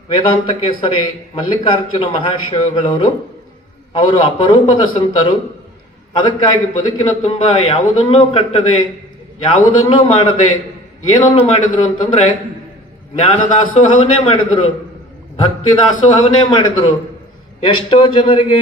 ವೇದಾಂತ ಕೇಸರಿ ಮಲ್ಲಿಕಾರ್ಜುನ ಮಹಾಶಿವಗಳವರು. ಅವರು ಅಪರೂಪದ ಸಂತರು. ಅದಕ್ಕಾಗಿ ಬದುಕಿನ ತುಂಬ ಯಾವುದನ್ನೂ ಕಟ್ಟದೆ, ಯಾವುದನ್ನೂ ಮಾಡದೆ ಏನನ್ನು ಮಾಡಿದ್ರು ಅಂತಂದ್ರೆ ಜ್ಞಾನದಾಸೋಹವನ್ನೇ ಮಾಡಿದ್ರು, ಭಕ್ತಿ ದಾಸೋಹವನ್ನೇ ಮಾಡಿದ್ರು. ಎಷ್ಟೋ ಜನರಿಗೆ,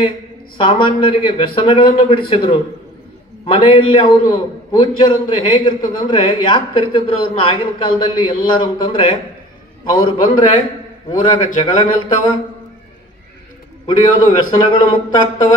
ಸಾಮಾನ್ಯರಿಗೆ ವ್ಯಸನಗಳನ್ನು ಬಿಡಿಸಿದ್ರು. ಮನೆಯಲ್ಲಿ ಅವರು ಪೂಜ್ಯರಂದ್ರೆ ಹೇಗಿರ್ತದಂದ್ರೆ, ಯಾಕೆ ಕರಿತಿದ್ರು ಅವ್ರನ್ನ ಆಗಿನ ಕಾಲದಲ್ಲಿ ಎಲ್ಲರೂ ಅಂತಂದ್ರೆ, ಅವ್ರು ಬಂದ್ರೆ ಊರಾಗ ಜಗಳ ನಿಲ್ತಾವ, ಕುಡಿಯೋದು ವ್ಯಸನಗಳು ಮುಕ್ತ ಆಗ್ತವ,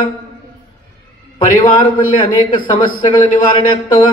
ಪರಿವಾರದಲ್ಲಿ ಅನೇಕ ಸಮಸ್ಯೆಗಳ ನಿವಾರಣೆ ಆಗ್ತವ,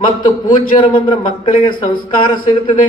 ಮತ್ತು ಪೂಜ್ಯರು ಬಂದ್ರೆ ಮಕ್ಕಳಿಗೆ ಸಂಸ್ಕಾರ ಸಿಗುತ್ತದೆ,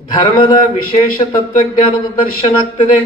ಧರ್ಮದ ವಿಶೇಷ ತತ್ವಜ್ಞಾನದ ದರ್ಶನ ಆಗ್ತದೆ.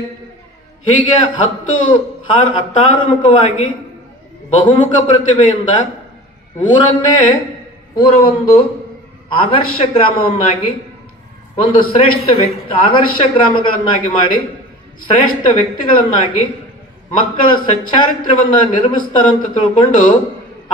ಹೀಗೆ 16 ಮುಖವಾಗಿ ಬಹುಮುಖ ಪ್ರತಿಭೆಯಿಂದ ಊರನ್ನೇ ಒಂದು ಆದರ್ಶ ಗ್ರಾಮವನ್ನಾಗಿ, ಒಂದು ಆದರ್ಶ ಗ್ರಾಮಗಳನ್ನಾಗಿ ಮಾಡಿ, ಶ್ರೇಷ್ಠ ವ್ಯಕ್ತಿಗಳನ್ನಾಗಿ, ಮಕ್ಕಳ ಸಚ್ಚಾರಿತ್ರ್ಯವನ್ನ ನಿರ್ಮಿಸ್ತಾರಂತ ತಿಳ್ಕೊಂಡು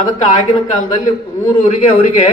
ಅದಕ್ಕೆ ಆಗಿನ ಕಾಲದಲ್ಲಿ ಊರೂರಿಗೆ ಅವರಿಗೆ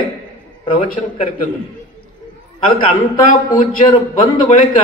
ಪ್ರವಚನ ಕರಿತಿದ್ರು. ಅದಕ್ಕೆ ಅಂತ ಪೂಜ್ಯರು ಬಂದ ಬಳಿಕ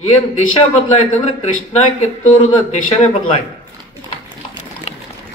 ಏನ್ ದಿಶೆ ಬದಲಾಯ್ತು ಅಂದ್ರೆ ಕೃಷ್ಣ ಕಿತ್ತೂರದ ದಿಶೆನೇ ಬದಲಾಯ್ತು.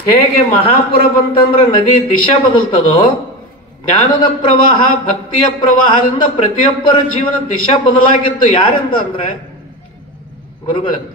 ಹೇಗೆ ಮಹಾಪುರ ಬಂತಂದ್ರೆ ನದಿ ದಿಶೆ ಬದಲ್ತದೋ, ಜ್ಞಾನದ ಪ್ರವಾಹ, ಭಕ್ತಿಯ ಪ್ರವಾಹದಿಂದ ಪ್ರತಿಯೊಬ್ಬರ ಜೀವನ ದಿಶೆ ಬದಲಾಗಿದ್ದು ಯಾರಿಂದ ಅಂದ್ರೆ ಗುರುಗಳಿಂದ.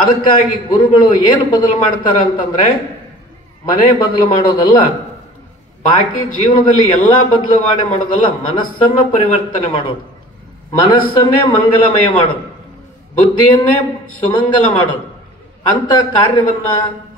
ಅದಕ್ಕಾಗಿ ಗುರುಗಳು ಏನು ಬದಲು ಮಾಡ್ತಾರ ಅಂತಂದ್ರೆ ಮನೆ ಬದಲು ಮಾಡೋದಲ್ಲ, ಬಾಕಿ ಜೀವನದಲ್ಲಿ ಎಲ್ಲಾ ಬದಲಾವಣೆ ಮಾಡೋದಲ್ಲ, ಮನಸ್ಸನ್ನ ಪರಿವರ್ತನೆ ಮಾಡೋದು, ಮನಸ್ಸನ್ನೇ ಮಂಗಲಮಯ ಮಾಡೋದು, ಬುದ್ಧಿಯನ್ನೇ ಸುಮಂಗಲ ಮಾಡೋದು ಅಂತ ಕಾರ್ಯವನ್ನ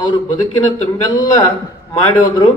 ಅವರು ಬದುಕಿನ ತುಂಬೆಲ್ಲ ಮಾಡೋದ್ರು.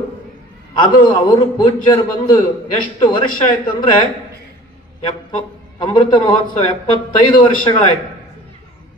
ಅದು ಅವರು ಪೂಜ್ಯರು ಬಂದು ಎಷ್ಟು ವರ್ಷ ಆಯ್ತಂದ್ರೆ ಅಮೃತ ಮಹೋತ್ಸವ 75 ವರ್ಷಗಳಾಯ್ತು.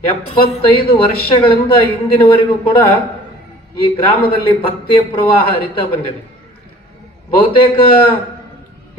75 ವರ್ಷಗಳಿಂದ ಇಂದಿನವರೆಗೂ ಕೂಡ ಈ ಗ್ರಾಮದಲ್ಲಿ ಭಕ್ತಿಯ ಪ್ರವಾಹ ಹರಿತಾ ಬಂದಿದೆ. ಬಹುತೇಕ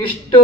ಇಷ್ಟು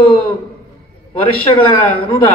ವರ್ಷಗಳಿಂದ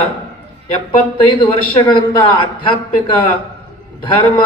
75 ವರ್ಷಗಳಿಂದ ಆಧ್ಯಾತ್ಮಿಕ ಧರ್ಮ,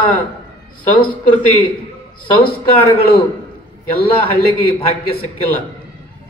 ಸಂಸ್ಕೃತಿ, ಸಂಸ್ಕಾರಗಳು ಎಲ್ಲ ಹಳ್ಳಿಗೆ ಈ ಭಾಗ್ಯ ಸಿಕ್ಕಿಲ್ಲ.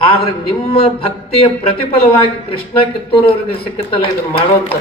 ಆದ್ರೆ ನಿಮ್ಮ ಭಕ್ತಿಯ ಪ್ರತಿಫಲವಾಗಿ ಕೃಷ್ಣ ಕಿತ್ತೂರವರಿಗೆ ಸಿಕ್ಕುತ್ತಲ್ಲ ಇದನ್ನು ಮಾಡುವಂತ.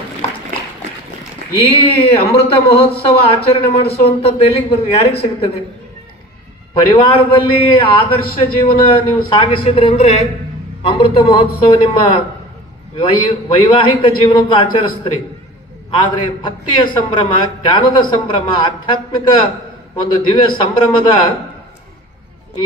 ಈ ಅಮೃತ ಮಹೋತ್ಸವ ಆಚರಣೆ ಮಾಡಿಸುವಂಥದ್ದು ಎಲ್ಲಿಗೆ ಯಾರಿಗೆ ಸಿಗ್ತದೆ? ಪರಿವಾರದಲ್ಲಿ ಆದರ್ಶ ಜೀವನ ನೀವು ಸಾಗಿಸಿದ್ರಿ ಅಂದ್ರೆ ಅಮೃತ ಮಹೋತ್ಸವ ನಿಮ್ಮ ವೈವಾಹಿಕ ಜೀವನದ ಆಚರಿಸ್ತೀರಿ. ಆದ್ರೆ ಭಕ್ತಿಯ ಸಂಭ್ರಮ, ಜ್ಞಾನದ ಸಂಭ್ರಮ, ಆಧ್ಯಾತ್ಮಿಕ ಒಂದು ದಿವ್ಯ ಸಂಭ್ರಮದ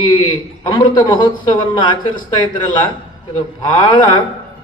ಈ ಅಮೃತ ಮಹೋತ್ಸವನ್ನ ಆಚರಿಸ್ತಾ ಇದ್ರಲ್ಲ, ಇದು ಬಹಳ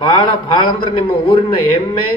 ಬಹಳ ಬಹಳ ಅಂದ್ರೆ ನಿಮ್ಮ ಊರಿನ ಹೆಮ್ಮೆ,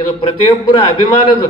ಇದು ಪ್ರತಿಯೊಬ್ಬರ ಅಭಿಮಾನದು.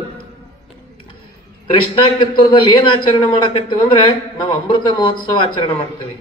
ಕೃಷ್ಣ ಕಿತ್ತೂರದಲ್ಲಿ ಏನ್ ಆಚರಣೆ ಮಾಡಕತ್ತೀವಿ ಅಂದ್ರೆ ನಾವು ಅಮೃತ ಮಹೋತ್ಸವ ಆಚರಣೆ ಮಾಡ್ತೀವಿ.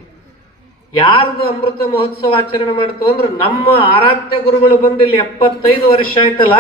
ಯಾರ್ದು ಅಮೃತ ಮಹೋತ್ಸವ ಆಚರಣೆ ಮಾಡ್ತೀವಿ ಅಂದ್ರೆ ನಮ್ಮ ಆರಾಧ್ಯ ಗುರುಗಳು ಬಂದು ಇಲ್ಲಿ 75 ವರ್ಷ ಆಯ್ತಲ್ಲ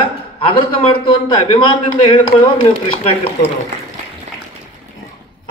ಅದ್ರದ್ದು ಮಾಡ್ತೀವಿ ಅಂತ ಅಭಿಮಾನದಿಂದ ಹೇಳ್ಕೊಳ್ಳೋರು ನೀವು ಕೃಷ್ಣ ಕಿತ್ತೂರವರು.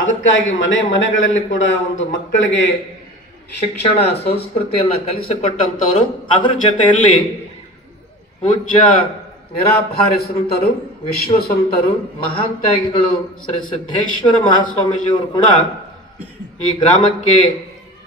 ಅದಕ್ಕಾಗಿ ಮನೆಗಳಲ್ಲಿ ಕೂಡ ಒಂದು ಮಕ್ಕಳಿಗೆ ಶಿಕ್ಷಣ ಸಂಸ್ಕೃತಿಯನ್ನ ಕಲಿಸಿಕೊಟ್ಟಂತವರು, ಅದ್ರ ಜೊತೆಯಲ್ಲಿ ಪೂಜ್ಯ ನಿರಾಭಾರಿ ಸಂತರು, ವಿಶ್ವ ಸಂತರು, ಮಹಾನ್ ತ್ಯಾಗಿಗಳು ಶ್ರೀ ಸಿದ್ದೇಶ್ವರ ಮಹಾಸ್ವಾಮೀಜಿಯವರು ಕೂಡ ಈ ಗ್ರಾಮಕ್ಕೆ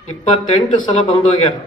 28 ಸಲ ಬಂದು ಹೋಗ್ಯಾರ.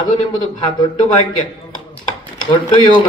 ಅದು ನಿಮ್ಮದು ದೊಡ್ಡ ಭಾಗ್ಯ, ದೊಡ್ಡ ಯೋಗ.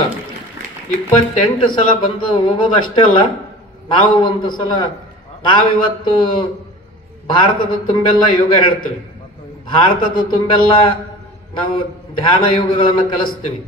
28 ಸಲ ಬಂದು ಹೋಗೋದಷ್ಟೇ ಅಲ್ಲ, ನಾವು ಒಂದು ಸಲ ನಾವಿವತ್ತು ಭಾರತದ ತುಂಬೆಲ್ಲ ಯೋಗ ಹೇಳ್ತೀವಿ, ಭಾರತದ ತುಂಬೆಲ್ಲ ನಾವು ಧ್ಯಾನ ಯೋಗಗಳನ್ನು ಕಲಿಸ್ತೀವಿ.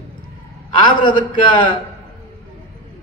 ಆದ್ರೆ ಅದಕ್ಕ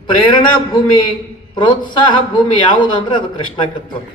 ಪ್ರೇರಣಾ ಭೂಮಿ, ಪ್ರೋತ್ಸಾಹ ಭೂಮಿ ಯಾವುದಂದ್ರೆ ಅದು ಕೃಷ್ಣ ಕಿತ್ತೂರು.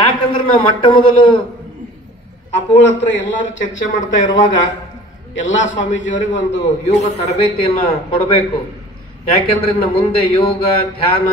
ಯಾಕಂದ್ರೆ ನಾವು ಮೊಟ್ಟ ಮೊದಲು ಅಪ್ಪಗಳ ಹತ್ರ ಎಲ್ಲರೂ ಚರ್ಚೆ ಮಾಡ್ತಾ ಇರುವಾಗ ಎಲ್ಲಾ ಸ್ವಾಮೀಜಿಯವರಿಗೆ ಒಂದು ಯೋಗ ತರಬೇತಿಯನ್ನ ಕೊಡಬೇಕು. ಯಾಕೆಂದ್ರೆ ಇನ್ನು ಮುಂದೆ ಯೋಗ, ಧ್ಯಾನ,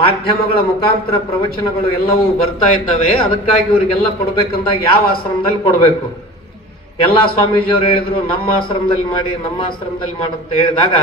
ಮಾಧ್ಯಮಗಳ ಮುಖಾಂತರ ಪ್ರವಚನಗಳು ಎಲ್ಲವೂ ಬರ್ತಾ ಇದ್ದಾವೆ. ಅದಕ್ಕಾಗಿ ಇವರಿಗೆಲ್ಲ ಕೊಡ್ಬೇಕಂದಾಗ ಯಾವ ಆಶ್ರಮದಲ್ಲಿ ಕೊಡಬೇಕು? ಎಲ್ಲಾ ಸ್ವಾಮೀಜಿಯವರು ಹೇಳಿದ್ರು ನಮ್ಮ ಆಶ್ರಮದಲ್ಲಿ ಮಾಡಿ, ನಮ್ಮ ಆಶ್ರಮದಲ್ಲಿ ಮಾಡಂತ ಹೇಳಿದಾಗ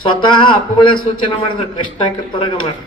ಸ್ವತಃ ಅಪ್ಪಗಳೇ ಸೂಚನೆ ಮಾಡಿದ್ರು ಕೃಷ್ಣ ಕಿತ್ತೂರಾಗ ಮಾಡ್ರಿ.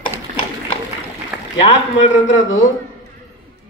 ಯಾಕೆ ಮಾಡ್ರಿ ಅಂದ್ರೆ ಅದು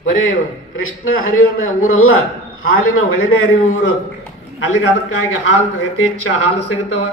ಬರೀ ಕೃಷ್ಣ ಹರಿಯುವ ಊರಲ್ಲ, ಹಾಲಿನ ಹೊಳೆನೇ ಹರಿಯುವ ಊರು. ಅಲ್ಲಿಗೆ ಅದಕ್ಕಾಗಿ ಹಾಲು ಯಥೇಚ್ಛ ಹಾಲು ಸಿಗುತ್ತವ,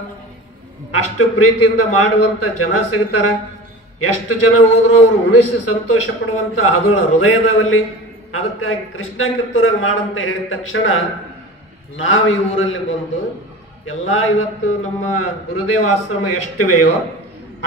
ಅಷ್ಟು ಪ್ರೀತಿಯಿಂದ ಮಾಡುವಂತ ಜನ ಸಿಗ್ತಾರ. ಎಷ್ಟು ಜನ ಹೋದ್ರು ಅವ್ರು ಉಣಿಸಿ ಸಂತೋಷ ಪಡುವಂತ ಅದು ಹೃದಯದವಲ್ಲಿ. ಅದಕ್ಕಾಗಿ ಕೃಷ್ಣ ಕಿತ್ತೂರಾಗ ಮಾಡಂತ ಹೇಳಿದ ತಕ್ಷಣ ನಾವು ಈ ಊರಲ್ಲಿ ಬಂದು ಎಲ್ಲಾ ಇವತ್ತು ನಮ್ಮ ಗುರುದೇವ ಆಶ್ರಮ ಎಷ್ಟಿವೆಯೋ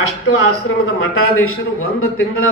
ಅಷ್ಟು ಆಶ್ರಮದ ಮಠಾಧೀಶರು 1 ತಿಂಗಳ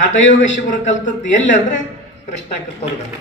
ಹಠಯೋಗ ಶಿಬಿರ ಕಲ್ತದ್ದು ಎಲ್ಲಿ ಅಂದ್ರೆ ಕೃಷ್ಣ ಕಿತ್ತೂರದಲ್ಲಿ.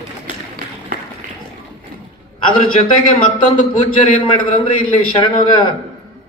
ಅದ್ರ ಜೊತೆಗೆ ಮತ್ತೊಂದು ಪೂಜ್ಯರು ಏನ್ ಮಾಡಿದ್ರು ಅಂದ್ರೆ ಇಲ್ಲಿ ಶರಣರ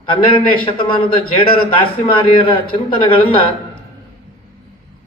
12ನೇ ಶತಮಾನದ ಜೇಡರ ದಾಸಿಮಾರಿಯರ ಚಿಂತನೆಗಳನ್ನ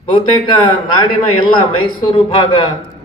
ಬಹುತೇಕ ನಾಡಿನ ಎಲ್ಲ ಮೈಸೂರು ಭಾಗ,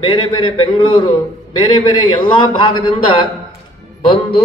ಬೇರೆ ಬೇರೆ ಬೆಂಗಳೂರು, ಬೇರೆ ಬೇರೆ ಎಲ್ಲಾ ಭಾಗದಿಂದ ಬಂದು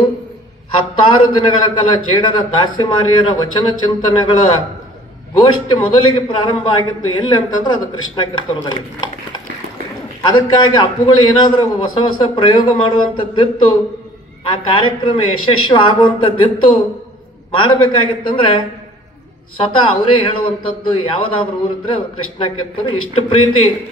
16 ದಿನಗಳ ಕಾಲ ಜೇಡರ ದಾಸಿಮಾರಿಯರ ವಚನ ಚಿಂತನೆಗಳ ಗೋಷ್ಠಿ ಮೊದಲಿಗೆ ಪ್ರಾರಂಭ ಆಗಿದ್ದು ಎಲ್ಲಿ ಅಂತಂದ್ರೆ ಅದು ಕೃಷ್ಣ ಕಿತ್ತೂರದಲ್ಲಿ. ಅದಕ್ಕಾಗಿ ಅಪ್ಪುಗಳು ಏನಾದರೂ ಹೊಸ ಹೊಸ ಪ್ರಯೋಗ ಮಾಡುವಂಥದ್ದಿತ್ತು, ಆ ಕಾರ್ಯಕ್ರಮ ಯಶಸ್ವಿ ಆಗುವಂಥದ್ದಿತ್ತು, ಮಾಡಬೇಕಾಗಿತ್ತಂದ್ರೆ ಸ್ವತಃ ಅವರೇ ಹೇಳುವಂಥದ್ದು ಯಾವುದಾದ್ರೂ ಊರಿದ್ರೆ ಅದು ಕೃಷ್ಣ ಕಿತ್ತೂರು. ಇಷ್ಟು ಪ್ರೀತಿ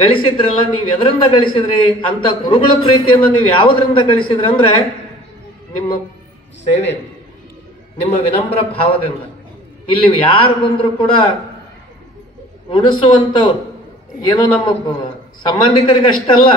ಗಳಿಸಿದ್ರಲ್ಲ, ನೀವು ಎದರಿಂದ ಗಳಿಸಿದ್ರಿ ಅಂತ ಗುರುಗಳ ಪ್ರೀತಿಯನ್ನು ನೀವು ಯಾವುದರಿಂದ ಗಳಿಸಿದ್ರಿ ಅಂದ್ರೆ ನಿಮ್ಮ ಸೇವೆ, ನಿಮ್ಮ ವಿನಮ್ರ ಭಾವದಿಂದ. ಇಲ್ಲಿ ಯಾರು ಬಂದ್ರು ಕೂಡ ಉಣಿಸುವಂಥವ್ರು ಏನೋ ನಮ್ಮ ಸಂಬಂಧಿಕರಿಗಷ್ಟಲ್ಲ,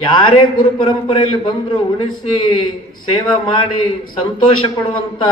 ಯಾರೇ ಗುರು ಪರಂಪರೆಯಲ್ಲಿ ಬಂದ್ರು ಉಣಿಸಿ ಸೇವಾ ಮಾಡಿ ಸಂತೋಷ ಪಡುವಂತ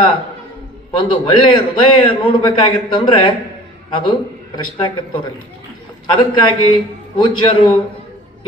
ಒಂದು ಒಳ್ಳೆಯ ಹೃದಯ ನೋಡ್ಬೇಕಾಗಿತ್ತಂದ್ರೆ ಅದು ಕೃಷ್ಣ ಕಿತ್ತೂರಲ್ಲಿ. ಅದಕ್ಕಾಗಿ ಪೂಜ್ಯರು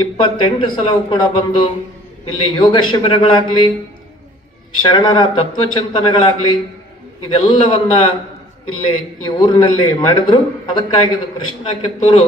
28 ಸಲವೂ ಕೂಡ ಬಂದು ಇಲ್ಲಿ ಯೋಗ ಶಿಬಿರಗಳಾಗ್ಲಿ, ಶರಣರ ತತ್ವಚಿಂತನೆಗಳಾಗ್ಲಿ, ಇದೆಲ್ಲವನ್ನ ಇಲ್ಲಿ ಈ ಊರಿನಲ್ಲಿ ಮಾಡಿದ್ರು. ಅದಕ್ಕಾಗಿ ಇದು ಕೃಷ್ಣ ಕಿತ್ತೂರು.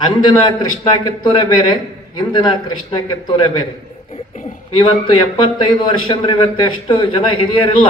ಅಂದಿನ ಕೃಷ್ಣ ಕಿತ್ತೂರೇ ಬೇರೆ, ಇಂದಿನ ಕೃಷ್ಣ ಕಿತ್ತೂರೇ ಬೇರೆ. ಇವತ್ತು 75 ವರ್ಷ ಅಂದ್ರೆ ಇವತ್ತು ಎಷ್ಟು ಜನ ಹಿರಿಯರಿಲ್ಲ,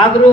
ಆದ್ರೂ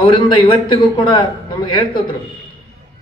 ಅವರಿಂದ ಇವತ್ತಿಗೂ ಕೂಡ ನಮಗೆ ಹೇಳ್ತಿದ್ರು.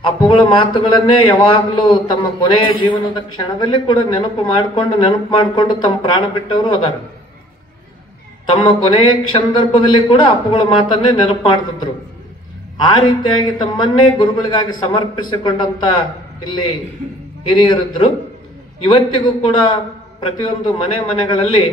ಅಪ್ಪುಗಳ ಮಾತುಗಳನ್ನೇ ಯಾವಾಗಲೂ ತಮ್ಮ ಕೊನೆಯ ಜೀವನದ ಕ್ಷಣದಲ್ಲಿ ಕೂಡ ನೆನಪು ಮಾಡಿಕೊಂಡು ತಮ್ಮ ಪ್ರಾಣ ಬಿಟ್ಟವರು ಅದಾರ. ತಮ್ಮ ಕೊನೆಯ ಸಂದರ್ಭದಲ್ಲಿ ಕೂಡ ಅಪ್ಪುಗಳ ಮಾತನ್ನೇ ನೆನಪು ಮಾಡ್ತಿದ್ರು. ಆ ರೀತಿಯಾಗಿ ತಮ್ಮನ್ನೇ ಗುರುಗಳಿಗಾಗಿ ಸಮರ್ಪಿಸಿಕೊಂಡಂತ ಇಲ್ಲಿ ಹಿರಿಯರಿದ್ರು. ಇವತ್ತಿಗೂ ಕೂಡ ಪ್ರತಿಯೊಂದು ಮನೆಗಳಲ್ಲಿ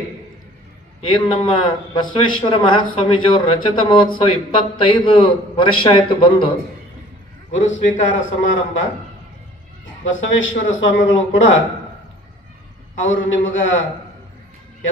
ಏನ್ ನಮ್ಮ ಬಸವೇಶ್ವರ ಮಹಾಸ್ವಾಮೀಜಿಯವರು ರಜತ ಮಹೋತ್ಸವ 25 ವರ್ಷ ಆಯ್ತು ಬಂದು, ಗುರು ಸ್ವೀಕಾರ ಸಮಾರಂಭ. ಬಸವೇಶ್ವರ ಸ್ವಾಮಿಗಳು ಕೂಡ ಅವರು ನಿಮಗ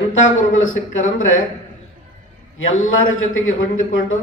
ಎಂಥ ಗುರುಗಳು ಸಿಕ್ಕರಂದ್ರೆ ಎಲ್ಲರ ಜೊತೆಗೆ ಹೊಂದಿಕೊಂಡು,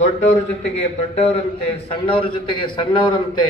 ದೊಡ್ಡವರ ಜೊತೆಗೆ ದೊಡ್ಡವರಂತೆ, ಸಣ್ಣವರ ಜೊತೆಗೆ ಸಣ್ಣವರಂತೆ,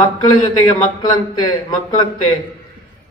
ಮಕ್ಕಳ ಜೊತೆಗೆ ಮಕ್ಕಳಂತೆ,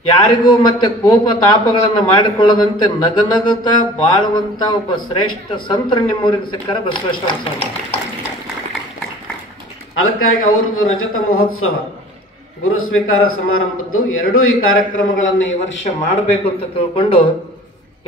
ಯಾರಿಗೂ ಮತ್ತೆ ಕೋಪ ತಾಪಗಳನ್ನ ಮಾಡಿಕೊಳ್ಳದಂತೆ ನಗನಗುತ್ತಾ ಬಾಳುವಂತ ಒಬ್ಬ ಶ್ರೇಷ್ಠ ಸಂತರ ನಿಮ್ಮೂರಿಗೆ ಸಿಕ್ಕಾರ ಬಸವೇಶ್ವರ ಸ್ವಾಮಿ. ಅದಕ್ಕಾಗಿ ಅವ್ರದ್ದು ರಜತ ಮಹೋತ್ಸವ, ಗುರು ಸ್ವೀಕಾರ ಸಮಾರಂಭದ್ದು ಎರಡೂ ಈ ಕಾರ್ಯಕ್ರಮಗಳನ್ನು ಈ ವರ್ಷ ಮಾಡಬೇಕು ಅಂತ ತಿಳ್ಕೊಂಡು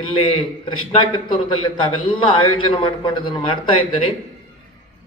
ಇಲ್ಲಿ ಕೃಷ್ಣ ಕಿತ್ತೂರದಲ್ಲಿ ತಾವೆಲ್ಲ ಆಯೋಜನೆ ಮಾಡ್ಕೊಂಡು ಇದನ್ನು ಮಾಡ್ತಾ ಇದ್ದೀರಿ.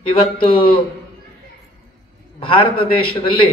ಇವತ್ತು ಭಾರತ ದೇಶದಲ್ಲಿ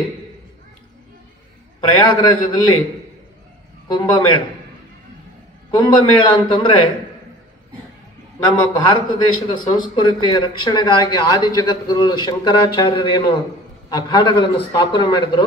ಪ್ರಯಾಗರಾಜದಲ್ಲಿ ಕುಂಭಮೇಳ ಅಂತಂದ್ರೆ ನಮ್ಮ ಭಾರತ ದೇಶದ ಸಂಸ್ಕೃತಿಯ ರಕ್ಷಣೆಗಾಗಿ ಆದಿ ಜಗದ್ಗುರುಗಳು ಶಂಕರಾಚಾರ್ಯರೇನು ಅಖಾಡಗಳನ್ನು ಸ್ಥಾಪನೆ ಮಾಡಿದ್ರು.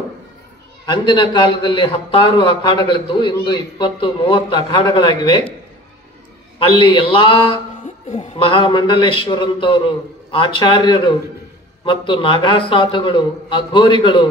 ಅಂದಿನ ಕಾಲದಲ್ಲಿ 16 ಅಖಾಡಗಳಿದ್ದು ಇಂದು 20-30 ಅಖಾಡಗಳಾಗಿವೆ. ಅಲ್ಲಿ ಎಲ್ಲಾ ಮಹಾಮಂಡಲೇಶ್ವರಂತವರು, ಆಚಾರ್ಯರು ಮತ್ತು ನಾಗಾಸಾಧುಗಳು, ಅಘೋರಿಗಳು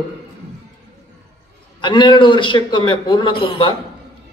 12 ವರ್ಷಕ್ಕೊಮ್ಮೆ ಪೂರ್ಣ ಕುಂಭ,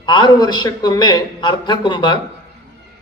6 ವರ್ಷಕ್ಕೊಮ್ಮೆ ಅರ್ಧ ಕುಂಭ.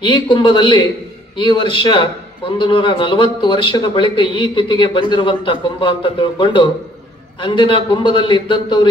ಈ ಕುಂಭದಲ್ಲಿ ಈ ವರ್ಷ 140 ವರ್ಷದ ಬಳಿಕ ಈ ತಿಥಿಗೆ ಬಂದಿರುವಂತ ಕುಂಭ ಅಂತ ತಿಳ್ಕೊಂಡು, ಅಂದಿನ ಕುಂಭದಲ್ಲಿ ಇದ್ದಂಥವ್ರು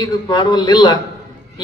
ಈಗ ಮಾಡುವಲ್ಲಿಲ್ಲ,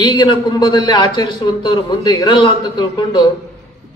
ಈಗಿನ ಕುಂಭದಲ್ಲಿ ಆಚರಿಸುವಂತವ್ರು ಮುಂದೆ ಇರಲ್ಲ ಅಂತ ತಿಳ್ಕೊಂಡು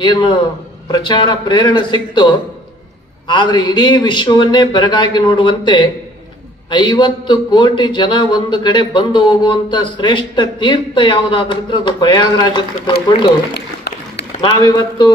ಏನು ಪ್ರಚಾರ ಪ್ರೇರಣೆ ಸಿಕ್ತು. ಆದ್ರೆ ಇಡೀ ವಿಶ್ವವನ್ನೇ ಬೆರಗಾಗಿ ನೋಡುವಂತೆ 50 ಕೋಟಿ ಜನ ಒಂದು ಕಡೆ ಬಂದು ಹೋಗುವಂತ ಶ್ರೇಷ್ಠ ತೀರ್ಥ ಯಾವುದಾದ್ರಿದ್ರೆ ಅದು ಪ್ರಯಾಗರಾಜ್ ಅಂತ ತಿಳ್ಕೊಂಡು ನಾವಿವತ್ತು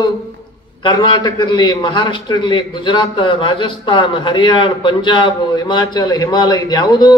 ಕರ್ನಾಟಕ ಇರಲಿ, ಮಹಾರಾಷ್ಟ್ರ ಇರಲಿ, ಗುಜರಾತ್, ರಾಜಸ್ಥಾನ್, ಹರಿಯಾಣ, ಪಂಜಾಬ್, ಹಿಮಾಚಲ, ಹಿಮಾಲಯ ಇದ್ಯಾವುದು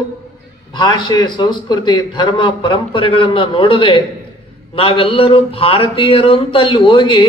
ಭಾಷೆ, ಸಂಸ್ಕೃತಿ, ಧರ್ಮ, ಪರಂಪರೆಗಳನ್ನ ನೋಡದೆ ನಾವೆಲ್ಲರೂ ಭಾರತೀಯರು ಅಂತ ಅಲ್ಲಿ ಹೋಗಿ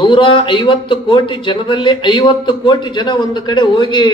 150 ಕೋಟಿ ಜನದಲ್ಲಿ 50 ಕೋಟಿ ಜನ ಒಂದು ಕಡೆ ಹೋಗಿ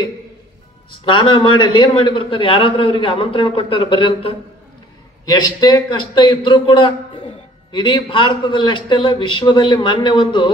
ಸ್ನಾನ ಮಾಡಿ ಅಲ್ಲಿ ಏನ್ ಮಾಡಿ ಬರ್ತಾರೆ? ಯಾರಾದ್ರೂ ಅವರಿಗೆ ಆಮಂತ್ರಣ ಕೊಟ್ಟಾರ ಬರ್ರಿ ಅಂತ? ಎಷ್ಟೇ ಕಷ್ಟ ಇದ್ರೂ ಕೂಡ ಇಡೀ ಭಾರತದಲ್ಲಿ ಅಷ್ಟೇ ಅಲ್ಲ, ವಿಶ್ವದಲ್ಲಿ ಮೊನ್ನೆ ಒಂದು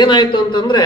ಏನಾಯ್ತು ಅಂತಂದ್ರೆ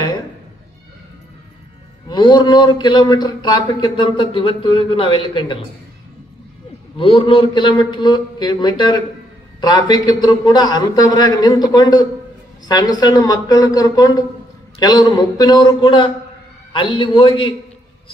300 ಕಿಲೋಮೀಟರ್ ಟ್ರಾಫಿಕ್ ಇದ್ದಂಥದ್ದು ಇವತ್ತಿಗೂ ನಾವೆಲ್ಲಿ ಕಂಡಿಲ್ಲ. 300 ಮೀಟರ್ ಟ್ರಾಫಿಕ್ ಇದ್ರೂ ಕೂಡ ಅಂತವರಾಗ ನಿಂತುಕೊಂಡು ಸಣ್ಣ ಮಕ್ಕಳನ್ನ ಕರ್ಕೊಂಡು ಕೆಲವರು ಮುಪ್ಪಿನವರು ಕೂಡ ಅಲ್ಲಿ ಹೋಗಿ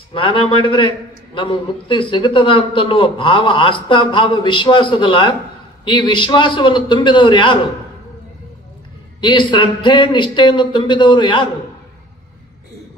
ಸ್ನಾನ ಮಾಡಿದ್ರೆ ನಮಗೆ ಮುಕ್ತಿ ಸಿಗುತ್ತದ ಅಂತನ್ನುವ ಭಾವ, ಆಸ್ಥಾ ಭಾವ, ವಿಶ್ವಾಸದಲ್ಲ. ಈ ವಿಶ್ವಾಸವನ್ನು ತುಂಬಿದವರು ಯಾರು? ಈ ಶ್ರದ್ಧೆ ನಿಷ್ಠೆಯನ್ನು ತುಂಬಿದವರು ಯಾರು?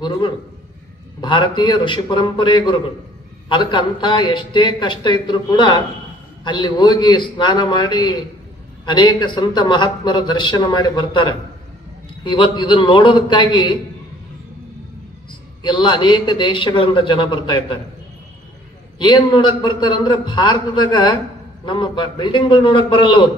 ಗುರುಗಳು, ಭಾರತೀಯ ಋಷಿ ಪರಂಪರೆಯ ಗುರುಗಳು. ಅದಕ್ಕಂತ ಎಷ್ಟೇ ಕಷ್ಟ ಇದ್ರೂ ಕೂಡ ಅಲ್ಲಿ ಹೋಗಿ ಸ್ನಾನ ಮಾಡಿ ಅನೇಕ ಸಂತ ಮಹಾತ್ಮರ ದರ್ಶನ ಮಾಡಿ ಬರ್ತಾರೆ. ಇವತ್ತು ಇದನ್ನು ನೋಡೋದಕ್ಕಾಗಿ ಎಲ್ಲ ಅನೇಕ ದೇಶಗಳಿಂದ ಜನ ಬರ್ತಾ ಇದ್ದಾರೆ. ಏನ್ ನೋಡಕ್ ಬರ್ತಾರ ಅಂದ್ರೆ ಭಾರತದಾಗ ನಮ್ಮ ಬಿಲ್ಡಿಂಗ್ಗಳು ನೋಡಕ್ ಬರಲ್ಲ ಅವರು.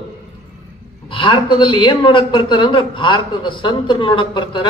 ಭಾರತದಲ್ಲಿ ಏನ್ ನೋಡಕ್ ಬರ್ತಾರ ಅಂದ್ರೆ ಭಾರತದ ಸಂತರು ನೋಡಕ್ ಬರ್ತಾರ,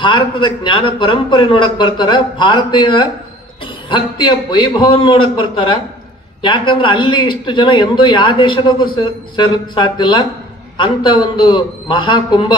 ಭಾರತದ ಜ್ಞಾನ ಪರಂಪರೆ ನೋಡಕ್ ಬರ್ತಾರ, ಭಾರತೀಯ ಭಕ್ತಿಯ ವೈಭವ ನೋಡಕ್ ಬರ್ತಾರ. ಯಾಕಂದ್ರೆ ಅಲ್ಲಿ ಇಷ್ಟು ಜನ ಎಂದೂ ಯಾವ ದೇಶದಾಗೂ ಸೇರಕ್ ಸಾಧ್ಯ ಇಲ್ಲ. ಅಂತ ಒಂದು ಮಹಾಕುಂಭ.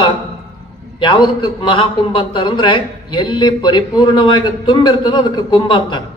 ಯಾವುದಕ್ಕೆ ಮಹಾಕುಂಭ ಅಂತಾರಂದ್ರೆ ಎಲ್ಲಿ ಪರಿಪೂರ್ಣವಾಗಿ ತುಂಬಿರ್ತದೋ ಅದಕ್ಕೆ ಕುಂಭ ಅಂತಾರೆ.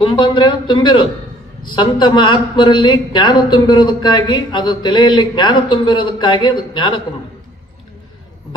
ಕುಂಭ ಅಂದ್ರೆ ತುಂಬಿರೋದು. ಸಂತ ಮಹಾತ್ಮರಲ್ಲಿ ಜ್ಞಾನ ತುಂಬಿರೋದಕ್ಕಾಗಿ, ಅದು ತಲೆಯಲ್ಲಿ ಜ್ಞಾನ ತುಂಬಿರೋದಕ್ಕಾಗಿ ಅದು ಜ್ಞಾನ ಕುಂಭ.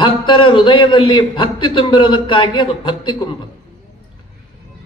ಭಕ್ತರ ಹೃದಯದಲ್ಲಿ ಭಕ್ತಿ ತುಂಬಿರೋದಕ್ಕಾಗಿ ಅದು ಭಕ್ತಿ ಕುಂಭ.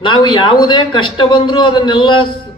ನಾವು ಯಾವುದೇ ಕಷ್ಟ ಬಂದ್ರೂ ಅದನ್ನೆಲ್ಲ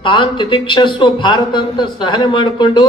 ತಾನ್ ತಿತಿಕ್ಷಸ್ವ ಭಾರತ ಅಂತ ಸಹನೆ ಮಾಡಿಕೊಂಡು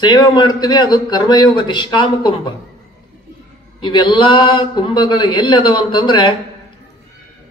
ಸೇವೆ ಮಾಡ್ತೀವಿ, ಅದು ಕರ್ಮಯೋಗ ನಿಷ್ಕಾಮ ಕುಂಭ. ಇವೆಲ್ಲಾ ಕುಂಭಗಳು ಎಲ್ಲಿ ಅದಾವ ಅಂತಂದ್ರೆ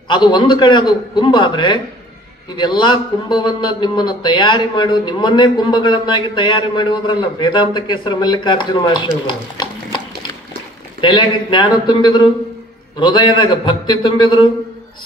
ಅದು ಒಂದು ಕಡೆ ಅದು ಕುಂಭ ಆದ್ರೆ ಇದೆಲ್ಲಾ ಕುಂಭವನ್ನ ನಿಮ್ಮನ್ನ ತಯಾರಿ ಮಾಡುವ, ನಿಮ್ಮನ್ನೇ ಕುಂಭಗಳನ್ನಾಗಿ ತಯಾರಿ ಮಾಡುವುದ್ರಲ್ಲ ವೇದಾಂತ ಕೇಸರ ಮಲ್ಲಿಕಾರ್ಜುನ ಮಹಾಶಯಗಳು. ತಲೆಯಾಗ ಜ್ಞಾನ ತುಂಬಿದ್ರು, ಹೃದಯದಾಗ ಭಕ್ತಿ ತುಂಬಿದ್ರು,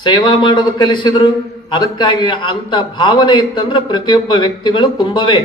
ಸೇವಾ ಮಾಡೋದು ಕಲಿಸಿದ್ರು. ಅದಕ್ಕಾಗಿ ಅಂತ ಭಾವನೆ ಇತ್ತಂದ್ರೆ ಪ್ರತಿಯೊಬ್ಬ ವ್ಯಕ್ತಿಗಳು ಕುಂಭವೇ,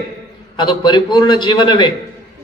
ಅದು ಪರಿಪೂರ್ಣ ಜೀವನವೇ.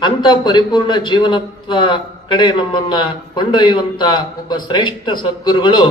ಅಂತ ಪರಿಪೂರ್ಣ ಜೀವನದ ಕಡೆ ನಮ್ಮನ್ನ ಕೊಂಡೊಯ್ಯುವಂತ ಒಬ್ಬ ಶ್ರೇಷ್ಠ ಸದ್ಗುರುಗಳು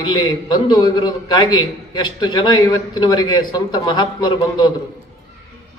ಇಲ್ಲಿ ಬಂದು ಹೋಗಿರೋದಕ್ಕಾಗಿ ಎಷ್ಟು ಜನ ಇವತ್ತಿನವರೆಗೆ ಸಂತ ಮಹಾತ್ಮರು ಬಂದೋದ್ರು.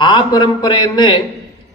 ಆ ಪರಂಪರೆಯನ್ನೇ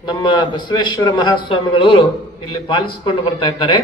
ನಮ್ಮ ಬಸವೇಶ್ವರ ಮಹಾಸ್ವಾಮಿಗಳವರು ಇಲ್ಲಿ ಪಾಲಿಸಿಕೊಂಡು ಬರ್ತಾ ಇದ್ದಾರೆ.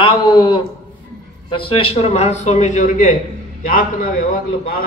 ನಾವು ಬಸವೇಶ್ವರ ಮಹಾಸ್ವಾಮೀಜಿಯವರಿಗೆ ಯಾಕೆ ನಾವು ಯಾವಾಗಲೂ ಬಹಳ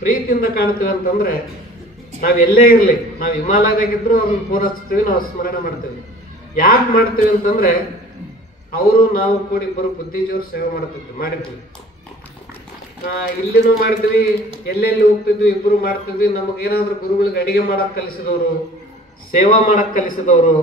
ಪ್ರೀತಿಯಿಂದ ಕಾಣ್ತೀವಿ ಅಂತಂದ್ರೆ, ನಾವ್ ಎಲ್ಲೇ ಇರ್ಲಿ, ನಾವು ಹಿಮಾಲಯದಾಗಿದ್ರು ಅವ್ರನ್ನ ಪೂರೈಸ್ತೀವಿ, ನಾವು ಸ್ಮರಣೆ ಮಾಡ್ತೀವಿ. ಯಾಕೆ ಮಾಡ್ತೀವಿ ಅಂತಂದ್ರೆ ಅವರು ನಾವು ಕೂಡಿ ಇಬ್ಬರು ಬುದ್ಧಿಜೀವರು ಸೇವೆ ಮಾಡಿದ್ವಿ. ಇಲ್ಲಿನೂ ಮಾಡಿದ್ವಿ, ಎಲ್ಲೆಲ್ಲಿ ಹೋಗ್ತಿದ್ವಿ ಇಬ್ಬರು ಮಾಡ್ತಿದ್ವಿ. ನಮಗೇನಾದ್ರೂ ಗುರುಗಳಿಗೆ ಅಡಿಗೆ ಮಾಡಕ್ ಕಲಿಸಿದವರು, ಸೇವಾ ಮಾಡಕ್ ಕಲಿಸಿದವರು,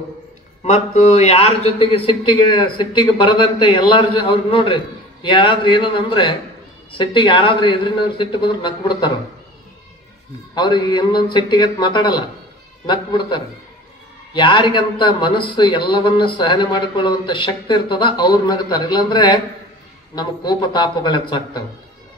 ಮತ್ತು ಯಾರ ಜೊತೆಗೆ ಸಿಟ್ಟಿಗೆ ಬರದಂತೆ ಎಲ್ಲಾರ ಅವ್ರಿಗೆ ನೋಡ್ರಿ, ಯಾರಾದ್ರೂ ಏನಂದ್ರೆ ಸಿಟ್ಟಿಗೆ ಯಾರಾದ್ರೂ ಎದುರಿನವ್ರು ಸಿಟ್ಟಿಗೆ ಬಂದ್ರೆ ನಕ್ ಬಿಡ್ತಾರ. ಅವ್ರಿಗೆ ಇನ್ನೊಂದು ಸಿಟ್ಟಿಗೆ ಮಾತಾಡಲ್ಲ, ನಕ್ ಬಿಡ್ತಾರ. ಯಾರಿಗಂತ ಮನಸ್ಸು ಎಲ್ಲವನ್ನ ಸಹನೆ ಮಾಡಿಕೊಳ್ಳುವಂತ ಶಕ್ತಿ ಇರ್ತದ ಅವ್ರು ನಗ್ತಾರೆ. ಇಲ್ಲಾಂದ್ರೆ ನಮ್ಮ ಕೋಪ ತಾಪಗಳು ಹೆಚ್ಚಾಗ್ತವೆ.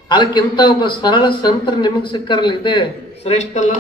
ಅದಕ್ಕಿಂತ ಒಬ್ಬ ಸರಳ ಸಂತರ ನಿಮಗ್ ಸಿಕ್ಕಾರಲ್ಲ, ಇದೇ ಶ್ರೇಷ್ಠ ಅಲ್ಲ.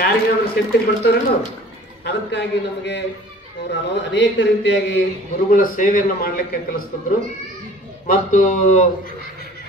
ಯಾರಿಗಾದ್ರೂ ಸಿಟ್ಟಿಗೆ ಬಿಡ್ತಾರಲ್ಲ, ಅದಕ್ಕಾಗಿ ನಮಗೆ ಅವರು ಅನೇಕ ರೀತಿಯಾಗಿ ಗುರುಗಳ ಸೇವೆಯನ್ನ ಮಾಡ್ಲಿಕ್ಕೆ ಕಲಿಸ್ತಿದ್ರು. ಮತ್ತು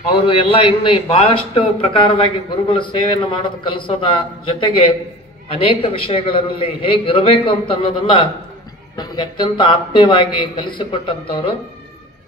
ಅವರು ಎಲ್ಲ ಇನ್ನು ಬಹಳಷ್ಟು ಪ್ರಕಾರವಾಗಿ ಗುರುಗಳ ಸೇವೆಯನ್ನು ಮಾಡೋದು ಕಲಿಸೋದ ಜೊತೆಗೆ ಅನೇಕ ವಿಷಯಗಳಲ್ಲಿ ಹೇಗಿರಬೇಕು ಅಂತ ಅನ್ನೋದನ್ನ ನಮ್ಗೆ ಅತ್ಯಂತ ಆತ್ಮೀಯವಾಗಿ ಕಲಿಸಿಕೊಟ್ಟಂತವ್ರು.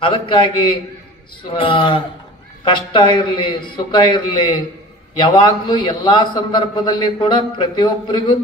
ಅದಕ್ಕಾಗಿ ಕಷ್ಟ ಇರಲಿ, ಸುಖ ಇರಲಿ, ಯಾವಾಗ್ಲೂ ಎಲ್ಲಾ ಸಂದರ್ಭದಲ್ಲಿ ಕೂಡ ಪ್ರತಿಯೊಬ್ಬರಿಗೂ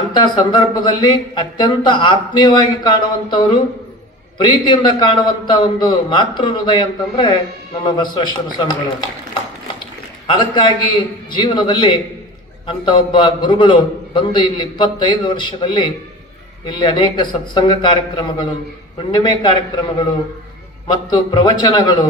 ಅಂತ ಸಂದರ್ಭದಲ್ಲಿ ಅತ್ಯಂತ ಆತ್ಮೀಯವಾಗಿ ಕಾಣುವಂತವ್ರು, ಪ್ರೀತಿಯಿಂದ ಕಾಣುವಂತ ಒಂದು ಮಾತೃ ಹೃದಯ ಅಂತಂದ್ರೆ ನಮ್ಮ ಬಸವೇಶ್ವರ ಸ್ವಾಮಿಗಳು. ಅದಕ್ಕಾಗಿ ಜೀವನದಲ್ಲಿ ಅಂತ ಒಬ್ಬ ಗುರುಗಳು ಬಂದು ಇಲ್ಲಿ 25 ವರ್ಷದಲ್ಲಿ ಇಲ್ಲಿ ಅನೇಕ ಸತ್ಸಂಗ ಕಾರ್ಯಕ್ರಮಗಳು, ಹುಣ್ಣಿಮೆ ಕಾರ್ಯಕ್ರಮಗಳು ಮತ್ತು ಪ್ರವಚನಗಳು,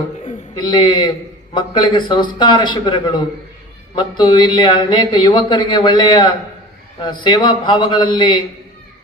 ಇಲ್ಲಿ ಮಕ್ಕಳಿಗೆ ಸಂಸ್ಕಾರ ಶಿಬಿರಗಳು ಮತ್ತು ಇಲ್ಲಿ ಅನೇಕ ಯುವಕರಿಗೆ ಒಳ್ಳೆಯ ಸೇವಾ ಭಾವಗಳಲ್ಲಿ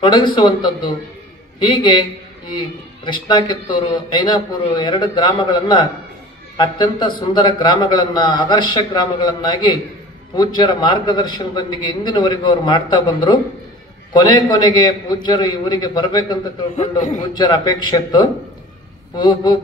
ತೊಡಗಿಸುವಂಥದ್ದು, ಹೀಗೆ ಈ ಕೃಷ್ಣ ಕಿತ್ತೂರು, ಐನಾಪುರ 2 ಗ್ರಾಮಗಳನ್ನ ಅತ್ಯಂತ ಸುಂದರ ಗ್ರಾಮಗಳನ್ನ, ಆದರ್ಶ ಗ್ರಾಮಗಳನ್ನಾಗಿ ಪೂಜ್ಯರ ಮಾರ್ಗದರ್ಶನದೊಂದಿಗೆ ಇಂದಿನವರೆಗೂ ಅವರು ಮಾಡ್ತಾ ಬಂದ್ರು. ಕೊನೆಗೆ ಪೂಜ್ಯರು ಈ ಊರಿಗೆ ಬರ್ಬೇಕಂತ ತಿಳ್ಕೊಂಡು ಪೂಜ್ಯರ ಅಪೇಕ್ಷೆ ಇತ್ತು.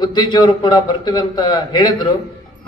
ಬುದ್ಧಿಜಿಯವರು ಕೂಡ ಬರ್ತೀವಿ ಅಂತ ಹೇಳಿದ್ರು.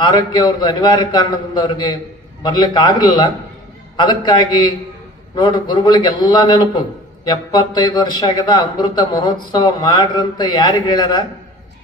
ಆರೋಗ್ಯ ಅವ್ರದ್ದು ಅನಿವಾರ್ಯ ಕಾರಣದಿಂದ ಅವ್ರಿಗೆ ಬರ್ಲಿಕ್ಕೆ ಆಗ್ಲಿಲ್ಲ. ಅದಕ್ಕಾಗಿ ನೋಡ್ರಿ, ಗುರುಗಳಿಗೆಲ್ಲ ನೆನಪು. 75 ವರ್ಷ ಆಗ್ಯದ, ಅಮೃತ ಮಹೋತ್ಸವ ಮಾಡ್ರಂತ ಯಾರಿಗೆ ಹೇಳ್ಯಾರ?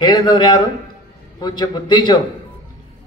ಹೇಳಿದವ್ರು ಯಾರು? ಪೂಜ್ಯ ಬುದ್ಧಿಜಿಯವರು.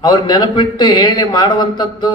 ಅವ್ರ ನೆನಪಿಟ್ಟು ಹೇಳಿ ಮಾಡುವಂಥದ್ದು,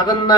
ಅದನ್ನ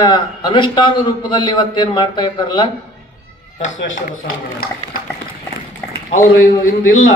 ಅನುಷ್ಠಾನ ರೂಪದಲ್ಲಿ ಇವತ್ತೇನ್ ಮಾಡ್ತಾ ಇದ್ದಾರಲ್ಲ ಬಸವೇಶ್ವರ ಸ್ವಾಮಿಗಳು. ಅವರು ಇಂದಿಲ್ಲ,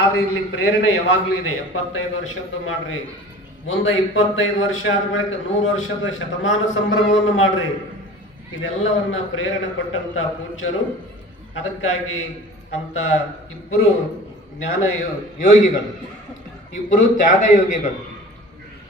ಆದ್ರೆ ಇಲ್ಲಿ ಪ್ರೇರಣೆ ಯಾವಾಗ್ಲೂ ಇದೆ. 75 ವರ್ಷದ್ದು ಮಾಡ್ರಿ, ಮುಂದೆ 25 ವರ್ಷ ಆದ ಬಳಿಕ 100 ವರ್ಷದ ಶತಮಾನ ಸಂಭ್ರಮವನ್ನು ಮಾಡ್ರಿ. ಇದೆಲ್ಲವನ್ನ ಪ್ರೇರಣೆ ಕೊಟ್ಟಂತ ಪೂಜ್ಯರು. ಅದಕ್ಕಾಗಿ ಅಂತ ಇಬ್ಬರು ಜ್ಞಾನ ಯೋಗಿಗಳು, ಇಬ್ಬರು ತ್ಯಾಗ ಯೋಗಿಗಳು.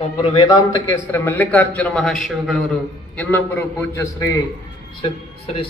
ಒಬ್ಬರು ವೇದಾಂತ ಕೇಸರಿ ಮಲ್ಲಿಕಾರ್ಜುನ ಮಹಾಶಿವಗಳವರು, ಇನ್ನೊಬ್ಬರು ಪೂಜ್ಯ ಶ್ರೀ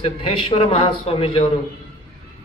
ಸಿದ್ದೇಶ್ವರ ಮಹಾಸ್ವಾಮೀಜಿಯವರು.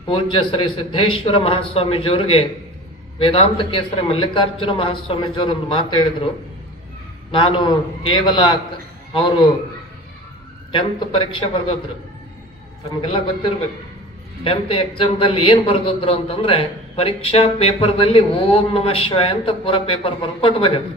ಪೂಜ್ಯ ಶ್ರೀ ಸಿದ್ದೇಶ್ವರ ಮಹಾಸ್ವಾಮೀಜಿಯವರಿಗೆ ವೇದಾಂತ ಕೇಸರಿ ಮಲ್ಲಿಕಾರ್ಜುನ ಮಹಾಸ್ವಾಮೀಜಿಯವರು ಒಂದು ಮಾತು ಹೇಳಿದ್ರು. ನಾನು ಕೇವಲ ಅವರು 10th ಪರೀಕ್ಷೆ ಬರೆದಿದ್ರು. ನಮಗೆಲ್ಲ ಗೊತ್ತಿರ್ಬೇಕು 10th ಎಕ್ಸಾಮ್ದಲ್ಲಿ ಏನ್ ಬರೆದಿದ್ರು ಅಂತಂದ್ರೆ, ಪರೀಕ್ಷಾ ಪೇಪರ್ದಲ್ಲಿ ಓಂ ನಮಃ ಶಿವಾಯ ಅಂತ ಪೂರ ಪೇಪರ್ ಬರೆದು ಕೊಟ್ಟು ಬಂದಿದ್ರು.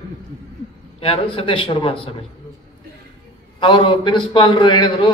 ಯಾರು? ಸಿದ್ದೇಶ್ವರ ಮಹಾಸ್ವಾಮಿ. ಅವರು ಪ್ರಿನ್ಸಿಪಾಲ್ರು ಹೇಳಿದ್ರು,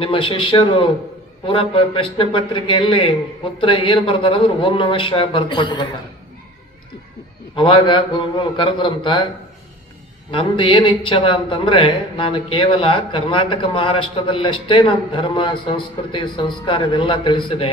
ನಿಮ್ಮ ಶಿಷ್ಯರು ಪೂರ ಪ್ರಶ್ನೆ ಪತ್ರಿಕೆಯಲ್ಲಿ ಉತ್ತರ ಏನ್ ಬರ್ದಾರ ಅಂದ್ರೆ ಓಂ ನಮಃ ಶಿವಾಯ ಬರೆದು ಕೊಟ್ಟು ಬರ್ತಾರ. ಅವಾಗ ಗುರುಗಳು ಕರೆದ್ರಂತ, ನಂದು ಏನ್ ಇಚ್ಛದ ಅಂತಂದ್ರೆ, ನಾನು ಕೇವಲ ಕರ್ನಾಟಕ ಮಹಾರಾಷ್ಟ್ರದಲ್ಲಷ್ಟೇ ನಾನು ಧರ್ಮ, ಸಂಸ್ಕೃತಿ, ಸಂಸ್ಕಾರ ಇದೆಲ್ಲ ತಿಳಿಸಿದೆ.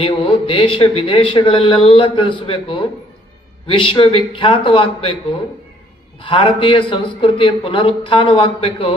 ನೀವು ದೇಶ ವಿದೇಶಗಳಲ್ಲೆಲ್ಲ ತಿಳಿಸಬೇಕು, ವಿಶ್ವವಿಖ್ಯಾತವಾಗಬೇಕು, ಭಾರತೀಯ ಸಂಸ್ಕೃತಿಯ ಪುನರುತ್ಥಾನವಾಗಬೇಕು.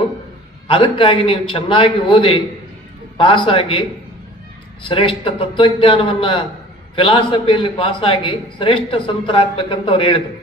ಅದಕ್ಕಾಗಿ ನೀವು ಚೆನ್ನಾಗಿ ಓದಿ ಪಾಸಾಗಿ ಶ್ರೇಷ್ಠ ತತ್ವಜ್ಞಾನವನ್ನ ಫಿಲಾಸಫಿಯಲ್ಲಿ ಪಾಸಾಗಿ ಶ್ರೇಷ್ಠ ಸಂತರಾಗ್ಬೇಕಂತ ಅವ್ರು ಹೇಳಿದ್ರು.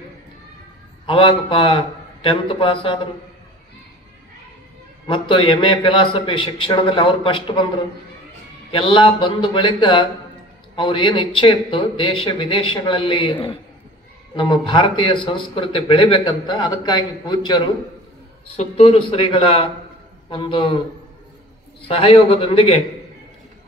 ಅವಾಗ 10th ಪಾಸ್ ಆದರು. ಮತ್ತು MA ಫಿಲಾಸಫಿ ಶಿಕ್ಷಣದಲ್ಲಿ ಅವ್ರು ಫಸ್ಟ್ ಬಂದರು. ಎಲ್ಲ ಬಂದ ಬಳಿಕ ಅವ್ರ ಏನು ಇಚ್ಛೆ ಇತ್ತು, ದೇಶ ವಿದೇಶಗಳಲ್ಲಿ ನಮ್ಮ ಭಾರತೀಯ ಸಂಸ್ಕೃತಿ ಬೆಳಿಬೇಕಂತ. ಅದಕ್ಕಾಗಿ ಪೂಜ್ಯರು ಸುತ್ತೂರು ಶ್ರೀಗಳ ಒಂದು ಸಹಯೋಗದೊಂದಿಗೆ,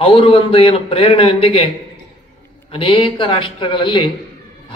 ಅವರು ಒಂದು ಏನು ಪ್ರೇರಣೆಯೊಂದಿಗೆ ಅನೇಕ ರಾಷ್ಟ್ರಗಳಲ್ಲಿ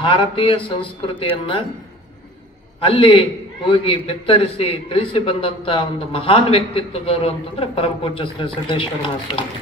ಭಾರತೀಯ ಸಂಸ್ಕೃತಿಯನ್ನ ಅಲ್ಲಿ ಹೋಗಿ ಬಿತ್ತರಿಸಿ ತಿಳಿಸಿ ಬಂದಂತ ಒಂದು ಮಹಾನ್ ವ್ಯಕ್ತಿತ್ವದವರು ಅಂತಂದ್ರೆ ಪರಮ ಪೂಜ್ಯ ಶ್ರೀ ಸಿದ್ದೇಶ್ವರ ಮಹಾಸ್ವಾಮಿ.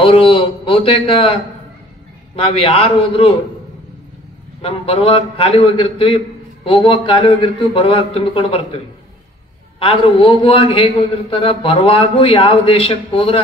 ಅವರು ಬಹುತೇಕ ನಾವು ಯಾರು ಹೋದ್ರು ಬರುವಾಗ ಖಾಲಿ ಹೋಗಿರ್ತೀವಿ, ಹೋಗುವಾಗ ಖಾಲಿ ಹೋಗಿರ್ತೀವಿ, ಬರುವಾಗ ತುಂಬಿಕೊಂಡು ಬರ್ತೀವಿ. ಆದ್ರೆ ಹೋಗುವಾಗ ಹೇಗೆ ಹೋಗಿರ್ತಾರ, ಬರುವಾಗೂ ಯಾವ ದೇಶಕ್ಕೆ ಹೋದ್ರ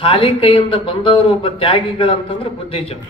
ಖಾಲಿ ಕೈಯಿಂದ ಬಂದವರು ಒಬ್ಬ ತ್ಯಾಗಿಗಳಂತಂದ್ರೆ ಬುದ್ಧಿಜೀವಿ.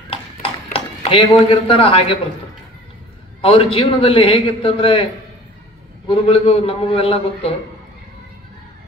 ಹೇಗೆ ಹೋಗಿರ್ತಾರ ಹಾಗೆ ಬರ್ತಾರೆ. ಅವ್ರ ಜೀವನದಲ್ಲಿ ಹೇಗಿತ್ತಂದ್ರೆ, ಗುರುಗಳಿಗೂ ನಮಗೂ ಎಲ್ಲ ಗೊತ್ತು,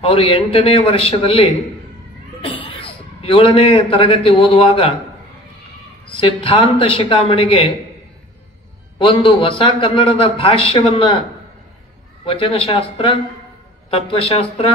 ಅವರು 8ನೇ ವರ್ಷದಲ್ಲಿ 7ನೇ ತರಗತಿ ಓದುವಾಗ ಸಿದ್ಧಾಂತ ಶಿಖಾಮಣಿಗೆ ಒಂದು ಹೊಸ ಕನ್ನಡದ ಭಾಷ್ಯವನ್ನ, ವಚನಶಾಸ್ತ್ರ, ತತ್ವಶಾಸ್ತ್ರ,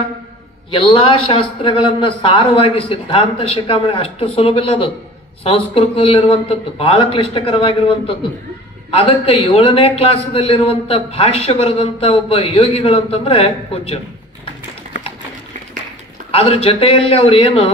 ಎಲ್ಲಾ ಶಾಸ್ತ್ರಗಳನ್ನ ಸಾರವಾಗಿ ಸಿದ್ಧಾಂತ ಶಿಖಾಮಣಿ, ಅಷ್ಟು ಸುಲಭಿಲ್ಲ ಅದು, ಸಂಸ್ಕೃತದಲ್ಲಿರುವಂಥದ್ದು, ಬಹಳ ಕ್ಲಿಷ್ಟಕರವಾಗಿರುವಂಥದ್ದು. ಅದಕ್ಕೆ 7ನೇ ಕ್ಲಾಸದಲ್ಲಿರುವಂತ ಭಾಷ್ಯ ಬರೆದಂತ ಒಬ್ಬ ಯೋಗಿಗಳು ಅಂತಂದ್ರೆ ಪೂಜ್ಯರು. ಅದ್ರ ಜೊತೆಯಲ್ಲಿ ಅವ್ರು ಏನು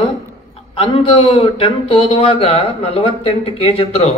ಅಂದು 10th ಓದುವಾಗ 48 kg ಇದ್ರು,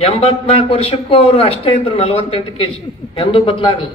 84 ವರ್ಷಕ್ಕೂ ಅವರು ಅಷ್ಟೇ ಇದ್ರು, 48 kg, ಎಂದೂ ಬದಲಾಗಲ್ಲ.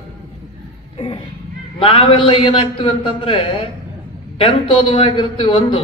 ನಾವೆಲ್ಲ ಏನಾಗ್ತೀವಿ ಅಂತಂದ್ರೆ 10th ಓದುವಾಗಿರ್ತೀವಿ ಒಂದು,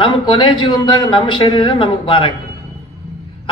ನಮ್ಮ ಕೊನೆ ಜೀವನದಾಗ ನಮ್ಮ ಶರೀರ ನಮಗ್ ಭಾರ ಆಗ್ತದೆ.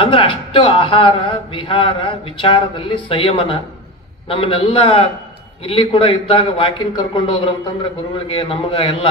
ಅಂದ್ರೆ ಅಷ್ಟು ಆಹಾರ ವಿಹಾರ ವಿಚಾರದಲ್ಲಿ ಸಂಯಮನ. ನಮ್ಮನ್ನೆಲ್ಲ ಇಲ್ಲಿ ಕೂಡ ಇದ್ದಾಗ ವಾಕಿಂಗ್ ಕರ್ಕೊಂಡು ಹೋದ್ರು ಅಂತಂದ್ರೆ ಗುರುಗಳಿಗೆ ನಮಗ ಎಲ್ಲ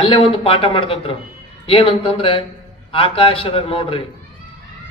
ಅಲ್ಲೇ ಒಂದು ಪಾಠ ಮಾಡ್ತಿದ್ರು. ಏನಂತಂದ್ರೆ, ಆಕಾಶದಾಗ ನೋಡ್ರಿ,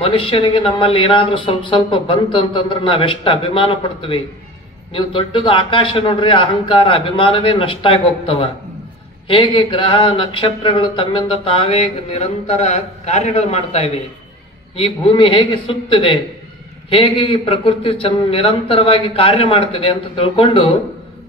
ಮನುಷ್ಯನಿಗೆ ನಮ್ಮಲ್ಲಿ ಏನಾದ್ರೂ ಸ್ವಲ್ಪ ಸ್ವಲ್ಪ ಬಂತು ಅಂತಂದ್ರೆ ನಾವೆಷ್ಟು ಅಭಿಮಾನ ಪಡ್ತೀವಿ. ನೀವು ದೊಡ್ಡದು ಆಕಾಶ ನೋಡ್ರಿ, ಅಹಂಕಾರ ಅಭಿಮಾನವೇ ನಷ್ಟ ಆಗಿ ಹೋಗ್ತವ. ಹೇಗೆ ಗ್ರಹ ನಕ್ಷತ್ರಗಳು ತಮ್ಮಿಂದ ತಾವೇ ನಿರಂತರ ಕಾರ್ಯಗಳು ಮಾಡ್ತಾ ಇವೆ, ಈ ಭೂಮಿ ಹೇಗೆ ಸುತ್ತಿದೆ, ಹೇಗೆ ಈ ಪ್ರಕೃತಿ ನಿರಂತರವಾಗಿ ಕಾರ್ಯ ಮಾಡ್ತಿದೆ ಅಂತ ತಿಳ್ಕೊಂಡು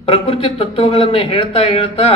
ಪ್ರಕೃತಿ ತತ್ವಗಳನ್ನ ಹೇಳ್ತಾ ಹೇಳ್ತಾ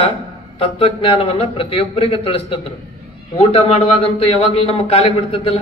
ತತ್ವಜ್ಞಾನವನ್ನ ಪ್ರತಿಯೊಬ್ಬರಿಗೆ ತಿಳಿಸ್ತಿದ್ರು. ಊಟ ಮಾಡುವಾಗಂತೂ ಯಾವಾಗ್ಲೂ ನಮ್ಮ ಕಾಲಿ ಬಿಡ್ತಿದ್ದಿಲ್ಲ.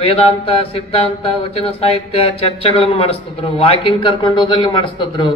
ವೇದಾಂತ, ಸಿದ್ಧಾಂತ, ವಚನ ಸಾಹಿತ್ಯ ಚರ್ಚೆಗಳನ್ನು ಮಾಡಿಸ್ತಿದ್ರು. ವಾಕಿಂಗ್ ಕರ್ಕೊಂಡು ಹೋದಲ್ಲಿ ಮಾಡಿಸ್ತಿದ್ರು.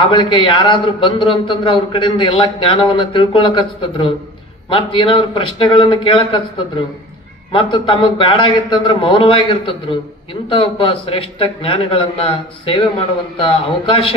ಆ ಬಳಿಕ ಯಾರಾದ್ರೂ ಬಂದ್ರು ಅಂತಂದ್ರೆ ಅವ್ರ ಕಡೆಯಿಂದ ಎಲ್ಲಾ ಜ್ಞಾನವನ್ನ ತಿಳ್ಕೊಳಕ್ ಹಚ್ತಿದ್ರು. ಮತ್ ಏನಾದ್ರು ಪ್ರಶ್ನೆಗಳನ್ನ ಕೇಳಕ್ ಹಚ್ತಿದ್ರು. ಮತ್ತು ತಮಗ್ ಬೇಡಾಗಿತ್ತಂದ್ರೆ ಮೌನವಾಗಿರ್ತಿದ್ರು. ಇಂಥ ಒಬ್ಬ ಶ್ರೇಷ್ಠ ಜ್ಞಾನಿಗಳನ್ನ ಸೇವೆ ಮಾಡುವಂತ ಅವಕಾಶ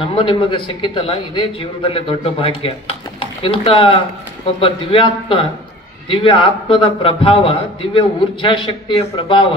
ನಿಮಗೆ ಸಿಕ್ಕಿತಲ್ಲ, ಇದೇ ಜೀವನದಲ್ಲಿ ದೊಡ್ಡ ಭಾಗ್ಯ. ಇಂಥ ಒಬ್ಬ ದಿವ್ಯ ಆತ್ಮದ ಪ್ರಭಾವ, ದಿವ್ಯ ಊರ್ಜಾ ಶಕ್ತಿಯ ಪ್ರಭಾವ,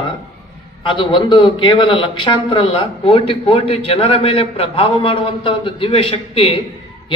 ಅದು ಒಂದು ಕೇವಲ ಲಕ್ಷಾಂತರ ಅಲ್ಲ, ಕೋಟಿ ಕೋಟಿ ಜನರ ಮೇಲೆ ಪ್ರಭಾವ ಮಾಡುವಂತ ಒಂದು ದಿವ್ಯ ಶಕ್ತಿ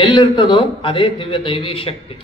ಎಲ್ಲಿರ್ತದೋ ಅದೇ ದಿವ್ಯ ದೈವಿ ಶಕ್ತಿ,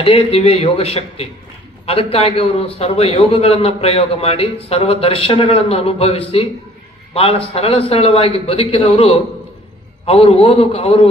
ಅದೇ ದಿವ್ಯ ಯೋಗ ಶಕ್ತಿ. ಅದಕ್ಕಾಗಿ ಅವರು ಸರ್ವ ಯೋಗಗಳನ್ನ ಪ್ರಯೋಗ ಮಾಡಿ, ಸರ್ವ ದರ್ಶನಗಳನ್ನು ಅನುಭವಿಸಿ, ಬಹಳ ಸರಳವಾಗಿ ಬದುಕಿದವರು. ಅವರು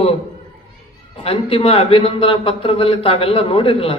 ಅಂತಿಮ ಅಭಿನಂದನಾ ಪತ್ರದಲ್ಲಿ ತಾವೆಲ್ಲ ನೋಡಿರಲ್ಲ,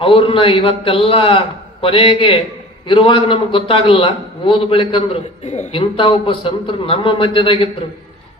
ಅವ್ರನ್ನ ಇವತ್ತೆಲ್ಲ ಕೊನೆಗೆ ಇರುವಾಗ ನಮಗ್ ಗೊತ್ತಾಗಲ್ಲ, ಓದು ಬಳಿಕಂದ್ರು ಇಂಥ ಒಬ್ಬ ಸಂತರು ನಮ್ಮ ಮಧ್ಯದಾಗಿದ್ರು,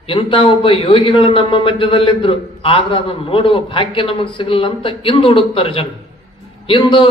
ಇಂಥ ಒಬ್ಬ ಯೋಗಿಗಳು ನಮ್ಮ ಮಧ್ಯದಲ್ಲಿದ್ರು. ಆದ್ರೆ ಅದನ್ನು ನೋಡುವ ಭಾಗ್ಯ ನಮಗ್ ಸಿಗಲ್ಲ ಅಂತ ಇಂದು ಹುಡುಕ್ತಾರೆ ಜನ. ಇಂದು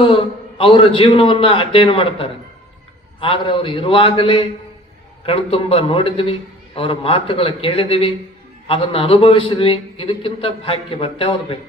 ಅವರ ಜೀವನವನ್ನ ಅಧ್ಯಯನ ಮಾಡ್ತಾರೆ. ಆದ್ರೆ ಅವ್ರು ಇರುವಾಗಲೇ ಕಣ್ತುಂಬ ನೋಡಿದ್ವಿ, ಅವರ ಮಾತುಗಳ ಕೇಳಿದ್ವಿ, ಅದನ್ನ ಅನುಭವಿಸಿದ್ವಿ. ಇದಕ್ಕಿಂತ ಭಾಗ್ಯ ಮತ್ಯಾವ್ದು ಬೇಕು?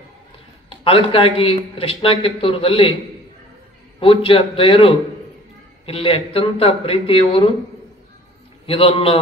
ಅದಕ್ಕಾಗಿ ಕೃಷ್ಣ ಕಿತ್ತೂರದಲ್ಲಿ ಪೂಜ್ಯ ಅದ್ವೈಯರು ಇಲ್ಲಿ ಅತ್ಯಂತ ಪ್ರೀತಿಯವರು. ಇದನ್ನು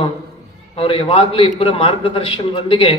ಅವರು ಯಾವಾಗ್ಲೂ ಇಬ್ಬರ ಮಾರ್ಗದರ್ಶನದೊಂದಿಗೆ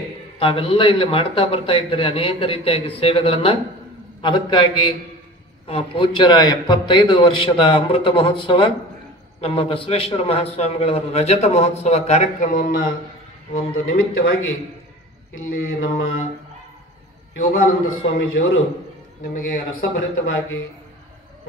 ತಾವೆಲ್ಲ ಇಲ್ಲಿ ಮಾಡ್ತಾ ಬರ್ತಾ ಇದ್ದಾರೆ ಅನೇಕ ರೀತಿಯಾಗಿ ಸೇವೆಗಳನ್ನ. ಅದಕ್ಕಾಗಿ ಪೂಜ್ಯರ 75 ವರ್ಷದ ಅಮೃತ ಮಹೋತ್ಸವ, ನಮ್ಮ ಬಸವೇಶ್ವರ ಮಹಾಸ್ವಾಮಿಗಳವರ ರಜತ ಮಹೋತ್ಸವ ಕಾರ್ಯಕ್ರಮವನ್ನ ಒಂದು ನಿಮಿತ್ತವಾಗಿ ಇಲ್ಲಿ ನಮ್ಮ ಯೋಗಾನಂದ ಸ್ವಾಮೀಜಿಯವರು ನಿಮಗೆ ರಸಭರಿತವಾಗಿ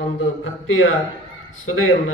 ಒಂದು ಭಕ್ತಿಯ ಸುಧೆಯನ್ನ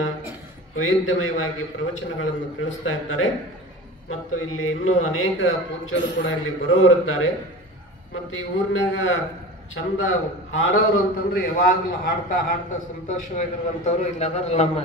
ವೈವಿಧ್ಯಮಯವಾಗಿ ಪ್ರವಚನಗಳನ್ನು ತಿಳಿಸ್ತಾ ಇದ್ದಾರೆ. ಮತ್ತು ಇಲ್ಲಿ ಇನ್ನೂ ಅನೇಕ ಪೂಜ್ಯರು ಕೂಡ ಇಲ್ಲಿ ಬರೋವರಿದ್ದಾರೆ. ಮತ್ತು ಈ ಊರಿನಾಗ ಚಂದ ಹಾಡೋರು ಅಂತಂದ್ರೆ ಯಾವಾಗಲೂ ಹಾಡ್ತಾ ಸಂತೋಷವಾಗಿರುವಂತವ್ರು ಇಲ್ಲಿ ಅದರಲ್ಲ. ನಮ್ಮ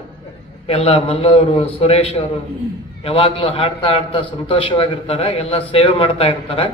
ಎಲ್ಲ ಮಲ್ಲವರು, ಸುರೇಶ್ ಅವರು ಯಾವಾಗ್ಲೂ ಹಾಡ್ತಾ ಹಾಡ್ತಾ ಸಂತೋಷವಾಗಿರ್ತಾರೆ, ಎಲ್ಲ ಸೇವೆ ಮಾಡ್ತಾ ಇರ್ತಾರೆ.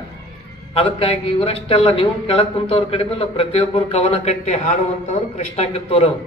ಅದಕ್ಕಾಗಿ ಇವರಷ್ಟೆಲ್ಲ ನೀವು ಕೆಳಗ್ ಕುಂತವ್ರ ಕಡಿಮೆ ಇಲ್ಲ, ಪ್ರತಿಯೊಬ್ಬರು ಕವನ ಕಟ್ಟಿ ಹಾಡುವಂತವ್ರು ಕೃಷ್ಣ ಕಿತ್ತೂರವ್ರು.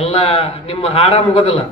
ಎಲ್ಲ ನಿಮ್ಮ ಹಾಡ ಮುಗೋದಿಲ್ಲ,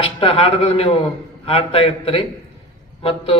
ಅಷ್ಟ ಹಾಡುಗಳು ನೀವು ಹಾಡ್ತಾ ಇರ್ತೀರಿ. ಮತ್ತು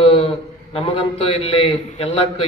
ನಮಗಂತೂ ಇಲ್ಲಿ ಎಲ್ಲಕ್ಕೂ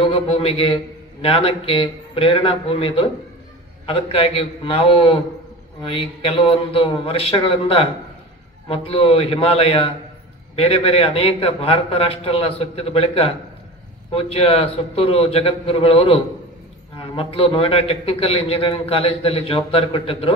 ಯೋಗ ಭೂಮಿಗೆ, ಜ್ಞಾನಕ್ಕೆ ಪ್ರೇರಣಾ ಭೂಮಿ ಇದು. ಅದಕ್ಕಾಗಿ ನಾವು ಈ ಕೆಲವೊಂದು ವರ್ಷಗಳಿಂದ ಮೊದಲು ಹಿಮಾಲಯ, ಬೇರೆ ಬೇರೆ ಅನೇಕ ಭಾರತ ರಾಷ್ಟ್ರ ಎಲ್ಲ ಸುತ್ತಿದ ಬಳಿಕ ಪೂಜ್ಯ ಸುತ್ತೂರು ಜಗದ್ಗುರುಗಳವರು ಮೊದಲು ನೋಯ್ಡಾ ಟೆಕ್ನಿಕಲ್ ಇಂಜಿನಿಯರಿಂಗ್ ಕಾಲೇಜ್ದಲ್ಲಿ ಜವಾಬ್ದಾರಿ ಕೊಟ್ಟಿದ್ರು,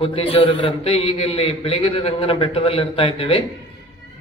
ಬುದ್ಧಿಜೀವರಿದ್ರಂತೆ. ಈಗ ಇಲ್ಲಿ ಬಿಳಿಗಿರಿ ರಂಗನ ಬೆಟ್ಟದಲ್ಲಿ ಇರ್ತಾ ಇದ್ದೇವೆ.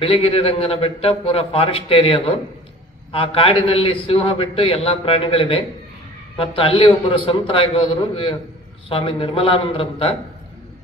ಬಿಳಿಗಿರಿ ರಂಗನ ಬೆಟ್ಟ ಪೂರಾ ಫಾರೆಸ್ಟ್ ಏರಿಯಾ ಅದು. ಆ ಕಾಡಿನಲ್ಲಿ ಸಿಂಹ ಬಿಟ್ಟು ಎಲ್ಲಾ ಪ್ರಾಣಿಗಳಿವೆ. ಮತ್ತು ಅಲ್ಲಿ ಒಬ್ಬರು ಸಂತರಾಗಿ ಹೋದ್ರು, ಸ್ವಾಮಿ ನಿರ್ಮಲಾನಂದ್ರಂತ.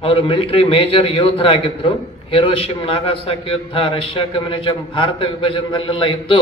ಅವರು ಮಿಲಿಟರಿ ಮೇಜರ್ ಯೋಧರಾಗಿದ್ರು. ಹಿರೋಶಿಮ್, ನಾಗಾಸಾಕಿ ಯುದ್ಧ, ರಷ್ಯಾ ಕಮ್ಯುನಿಸಂ, ಭಾರತ ವಿಭಜನದಲ್ಲೆಲ್ಲ ಇದ್ದು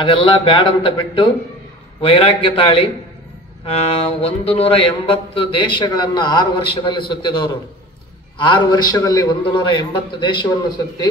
ಅದೆಲ್ಲ ಬ್ಯಾಡಂತ ಬಿಟ್ಟು ವೈರಾಗ್ಯ ತಾಳಿ 180 ದೇಶಗಳನ್ನ 6 ವರ್ಷದಲ್ಲಿ ಸುತ್ತಿದವರು. 6 ವರ್ಷದಲ್ಲಿ 180 ದೇಶವನ್ನು ಸುತ್ತಿ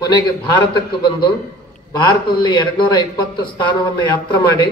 ಕೊನೆಗೆ ಭಾರತಕ್ಕೆ ಬಂದು ಭಾರತದಲ್ಲಿ 220 ಸ್ಥಾನವನ್ನು ಯಾತ್ರೆ ಮಾಡಿ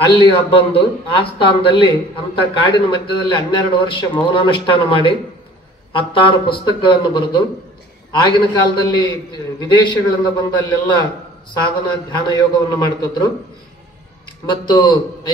ಅಲ್ಲಿ ಬಂದು ಆ ಸ್ಥಾನದಲ್ಲಿ ಅಂತ ಕಾಡಿನ ಮಧ್ಯದಲ್ಲಿ 12 ವರ್ಷ ಮೌನಾನುಷ್ಠಾನ ಮಾಡಿ 16 ಪುಸ್ತಕಗಳನ್ನು ಬರೆದು ಆಗಿನ ಕಾಲದಲ್ಲಿ ವಿದೇಶಗಳಿಂದ ಬಂದ ಅಲ್ಲೆಲ್ಲ ಸಾಧನ ಧ್ಯಾನ ಯೋಗವನ್ನು ಮಾಡ್ತಿದ್ರು. ಮತ್ತು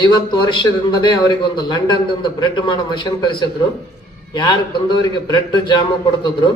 50 ವರ್ಷದಿಂದನೇ ಅವರಿಗೆ ಒಂದು ಲಂಡನ್ನಿಂದ ಬ್ರೆಡ್ ಮಾಡೋ ಮಷಿನ್ ಕಳಿಸಿದ್ರು. ಯಾರು ಬಂದವರಿಗೆ ಬ್ರೆಡ್ ಜಾಮು ಕೊಡ್ತಿದ್ರು.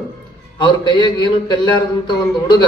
ಅವ್ರ ಕೈಯಾಗ ಏನು ಕಲ್ಯಾರದಂತ ಒಂದು ಹುಡುಗ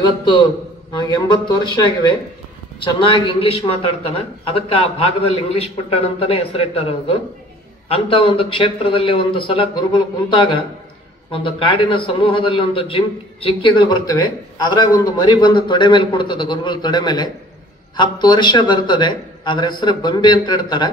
ಇವತ್ತು 80 ವರ್ಷ ಆಗಿವೆ, ಚೆನ್ನಾಗಿ ಇಂಗ್ಲಿಷ್ ಮಾತಾಡ್ತಾನ. ಅದಕ್ಕೆ ಆ ಭಾಗದಲ್ಲಿ ಇಂಗ್ಲಿಷ್ ಪಟ್ಟಣ ಅಂತಾನೆ ಹೆಸರಿಟ್ಟಿರೋದು. ಅಂತ ಒಂದು ಕ್ಷೇತ್ರದಲ್ಲಿ ಒಂದು ಸಲ ಗುರುಗಳು ಕುಂತಾಗ ಒಂದು ಕಾಡಿನ ಸಮೂಹದಲ್ಲಿ ಒಂದು ಜಿಂಕೆಗಳು ಬರ್ತವೆ. ಅದ್ರಾಗ ಒಂದು ಮರಿ ಬಂದು ತೊಡೆ ಮೇಲೆ ಕೊಡ್ತದೆ, ಗುರುಗಳ ತೊಡೆ ಮೇಲೆ. 10 ವರ್ಷ ಬರ್ತದೆ. ಅದ್ರ ಹೆಸರು ಬಂಬಿ ಅಂತ ಇಡ್ತಾರ.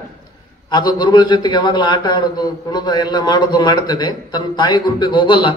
ಅದು ಗುರುಗಳ ಜೊತೆಗೆ ಯಾವಾಗಲೂ ಆಟ ಆಡೋದು, ಕುಣದ ಎಲ್ಲ ಮಾಡೋದು ಮಾಡ್ತದೆ. ತನ್ನ ತಾಯಿ ಗುಂಪಿಗೆ ಹೋಗಲ್ಲ.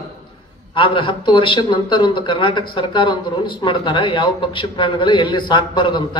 ಆದ್ರೆ 10 ವರ್ಷದ ನಂತರ ಒಂದು ಕರ್ನಾಟಕ ಸರ್ಕಾರ ಒಂದು ರೂಲ್ಸ್ ಮಾಡ್ತಾರ, ಯಾವ ಪಕ್ಷಿ ಪ್ರಾಣಿಗಳು ಎಲ್ಲಿ ಸಾಕ್ಬಾರದಂತ.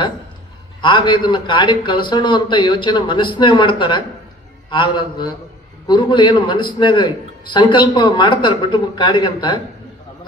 ಆಗ ಇದನ್ನ ಕಾಡಿಗೆ ಕಳ್ಸೋಣ ಅಂತ ಯೋಚನೆ ಮನಸ್ಸಿನಾಗ ಮಾಡ್ತಾರ. ಆದ್ರ ಗುರುಗಳು ಏನು ಮನಸ್ಸಿನಾಗ ಸಂಕಲ್ಪ ಮಾಡ್ತಾರ ಬಿಟ್ಟು ಕಾಡಿಗೆ ಅಂತ,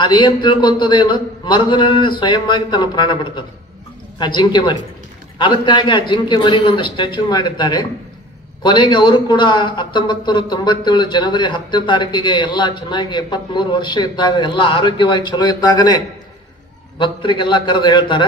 ಅದೇನ್ ತಿಳ್ಕೊಂತದೇನೋ ಮರದನೇ ಸ್ವಯಂ ಆಗಿ ತನ್ನ ಪ್ರಾಣ ಬಿಡ್ತದೆ ಆ ಜಿಂಕೆ ಮರಿ. ಅದಕ್ಕಾಗಿ ಆ ಜಿಂಕೆ ಮರಿಗೆ ಒಂದು ಸ್ಟ್ಯಾಚ್ಯೂ ಮಾಡಿದ್ದಾರೆ. ಕೊನೆಗೆ ಅವರು ಕೂಡ 1997 ಜನವರಿ 10ನೇ ತಾರೀಕಿಗೆ ಎಲ್ಲ ಚೆನ್ನಾಗಿ 73 ವರ್ಷ ಇದ್ದಾಗ ಎಲ್ಲ ಆರೋಗ್ಯವಾಗಿ ಚಲೋ ಇದ್ದಾಗನೇ ಭಕ್ತರಿಗೆಲ್ಲ ಕರೆದು ಹೇಳ್ತಾರ,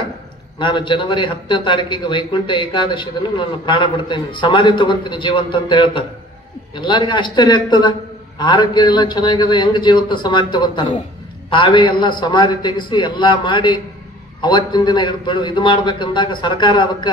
ನಾನು ಜನವರಿ 10ನೇ ತಾರೀಕಿಗೆ ವೈಕುಂಠ ಏಕಾದಶಿ ದಿನ ನಾನು ಪ್ರಾಣ ಬಿಡ್ತೇನೆ, ಸಮಾಧಿ ತಗೊಂತೀನಿ ಜೀವಂತ ಅಂತ ಹೇಳ್ತಾರೆ. ಎಲ್ಲರಿಗೂ ಆಶ್ಚರ್ಯ ಆಗ್ತದ, ಆರೋಗ್ಯ ಎಲ್ಲ ಚೆನ್ನಾಗಿದೆ, ಹೆಂಗ್ ಜೀವಂತ ಸಮಾಧಿ ತಗೊಂತಾರ. ತಾವೇ ಎಲ್ಲ ಸಮಾಧಿ ತೆಗಿಸಿ ಎಲ್ಲಾ ಮಾಡಿ ಅವತ್ತಿನ ದಿನ ಇದು ಮಾಡ್ಬೇಕಂದಾಗ ಸರ್ಕಾರ ಅದಕ್ಕ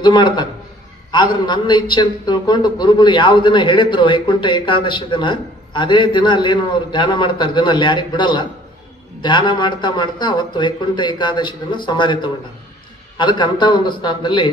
ಇದು ಮಾಡ್ತಾರೆ. ಆದ್ರೆ ನನ್ನ ಇಚ್ಛೆ ಅಂತ ತಿಳ್ಕೊಂಡು ಗುರುಗಳು ಯಾವ ದಿನ ಹೇಳಿದ್ರು ವೈಕುಂಠ ಏಕಾದಶಿ ದಿನ, ಅದೇ ದಿನ ಅಲ್ಲೇನು ಅವ್ರು ಧ್ಯಾನ ಮಾಡ್ತಾರೆ. ದಿನ ಅಲ್ಲಿ ಯಾರಿಗ್ ಬಿಡಲ್ಲ, ಧ್ಯಾನ ಮಾಡ್ತಾ ಮಾಡ್ತಾ ಅವತ್ತು ವೈಕುಂಠ ಏಕಾದಶಿ ದಿನ ಸಮಾಧಿ ತಗೊಂಡ. ಅದಕ್ಕಂತ ಒಂದು ಸ್ಥಾನದಲ್ಲಿ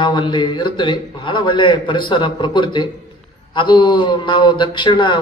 ನಾವು ಅಲ್ಲಿ ಇರ್ತೀವಿ. ಬಹಳ ಒಳ್ಳೆ ಪರಿಸರ, ಪ್ರಕೃತಿ. ಅದು ನಾವು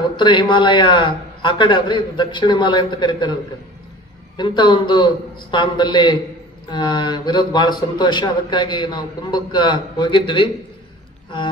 ಉತ್ತರ ಹಿಮಾಲಯ ಆ ಕಡೆ ಆದ್ರೆ ಇದು ದಕ್ಷಿಣ ಹಿಮಾಲಯ ಅಂತ ಕರೀತಾರೆ ಅದಕ್ಕೆ. ಇಂಥ ಒಂದು ಸ್ಥಾನದಲ್ಲಿ ಇರೋದು ಬಹಳ ಸಂತೋಷ. ಅದಕ್ಕಾಗಿ ನಾವು ಕುಂಭಕ್ಕೆ ಹೋಗಿದ್ವಿ.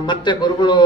ಮತ್ತೆ ಗುರುಗಳು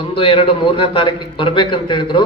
1, 2, 3ನೇ ತಾರೀಕಿಗೆ ಬರ್ಬೇಕಂತ ಹೇಳಿದ್ರು.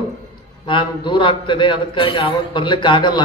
ನಾನು ದೂರ ಆಗ್ತದೆ, ಅದಕ್ಕಾಗಿ ಆವಾಗ ಬರ್ಲಿಕ್ಕೆ ಆಗಲ್ಲ.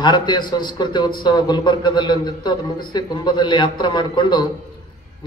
ಭಾರತೀಯ ಸಂಸ್ಕೃತಿ ಉತ್ಸವ ಗುಲ್ಬರ್ಗದಲ್ಲಿ ಒಂದಿತ್ತು, ಅದು ಮುಗಿಸಿ ಕುಂಭದಲ್ಲಿ ಯಾತ್ರೆ ಮಾಡಿಕೊಂಡು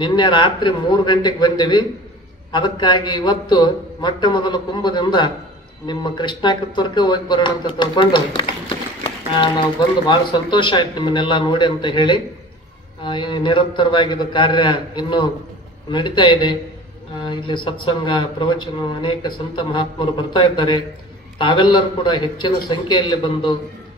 ನಿನ್ನೆ ರಾತ್ರಿ 3 ಗಂಟೆಗೆ ಬಂದಿವಿ. ಅದಕ್ಕಾಗಿ ಇವತ್ತು ಮೊಟ್ಟ ಮೊದಲು ಕುಂಭದಿಂದ ನಿಮ್ಮ ಕೃಷ್ಣ ಕಿತ್ತೂರ್ಗೆ ಹೋಗಿ ಬರೋಣ ಅಂತ ತಿಳ್ಕೊಂಡು ನಾವು ಬಂದು ಬಹಳ ಸಂತೋಷ ಆಯ್ತು ನಿಮ್ಮನ್ನೆಲ್ಲ ನೋಡಿ ಅಂತ ಹೇಳಿ. ನಿರಂತರವಾಗಿ ಇದು ಕಾರ್ಯ ಇನ್ನೂ ನಡೀತಾ ಇದೆ. ಇಲ್ಲಿ ಸತ್ಸಂಗ, ಪ್ರವಚನ, ಅನೇಕ ಸಂತ ಮಹಾತ್ಮರು ಬರ್ತಾ ಇದ್ದಾರೆ. ತಾವೆಲ್ಲರೂ ಕೂಡ ಹೆಚ್ಚಿನ ಸಂಖ್ಯೆಯಲ್ಲಿ ಬಂದು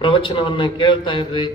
ಪ್ರವಚನವನ್ನ ಕೇಳ್ತಾ ಇದ್ರಿ.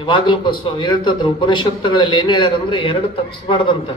ಯಾವಾಗಲೂ ಹೇಳ್ತಿದ್ರು ಉಪನಿಷತ್ತುಗಳಲ್ಲಿ ಏನ್ ಹೇಳ್ಯಾರಂದ್ರೆ 2 ತಪ್ಪಿಸಬಾರ್ದಂತ.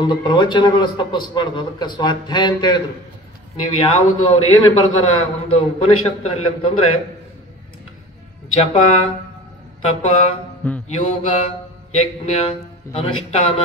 ಒಂದು ಪ್ರವಚನಗಳು ತಪ್ಪಿಸಬಾರ್ದು, ಅದಕ್ಕೆ ಸ್ವಾಧ್ಯಾಯ ಅಂತ ಹೇಳಿದ್ರು. ನೀವು ಯಾವುದು ಅವ್ರು ಏನೇ ಬರ್ದಾರ ಒಂದು ಉಪನಿಷತ್ತಿನಲ್ಲಿ ಅಂತಂದ್ರೆ ಜಪ, ತಪ, ಯೋಗ, ಯಜ್ಞ, ಅನುಷ್ಠಾನ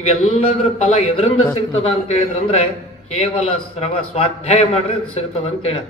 ಇವೆಲ್ಲದ್ರ ಫಲ ಎದರಿಂದ ಸಿಗ್ತದ ಅಂತ ಹೇಳಿದ್ರಂದ್ರೆ ಕೇವಲ ಸ್ವಾಧ್ಯಾಯ ಮಾಡ್ರೆ ಇದು ಸಿಗ್ತದ ಅಂತ ಹೇಳ.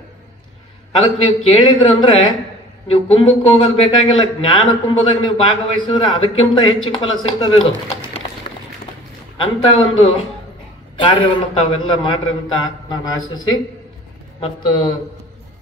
ಅದಕ್ಕೆ ನೀವು ಕೇಳಿದ್ರಂದ್ರೆ ನೀವು ಕುಂಭಕ್ಕೆ ಹೋಗೋದು ಬೇಕಾಗಿಲ್ಲ, ಜ್ಞಾನ ಕುಂಭದಾಗ ನೀವು ಭಾಗವಹಿಸಿದ್ರೆ ಅದಕ್ಕಿಂತ ಹೆಚ್ಚು ಫಲ ಸಿಗ್ತದೆ. ಇದು ಅಂತ ಒಂದು ಕಾರ್ಯವನ್ನು ತಾವೆಲ್ಲ ಮಾಡ್ರಿ ಅಂತ ನಾನು ಆಶಿಸಿ ಮತ್ತು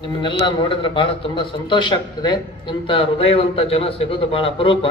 ನಿಮ್ಮನ್ನೆಲ್ಲ ನೋಡಿದ್ರೆ ಬಹಳ ತುಂಬಾ ಸಂತೋಷ ಆಗ್ತದೆ. ಇಂಥ ಹೃದಯವಂತ ಜನ ಸಿಗೋದು ಬಹಳ ಅಪರೂಪ.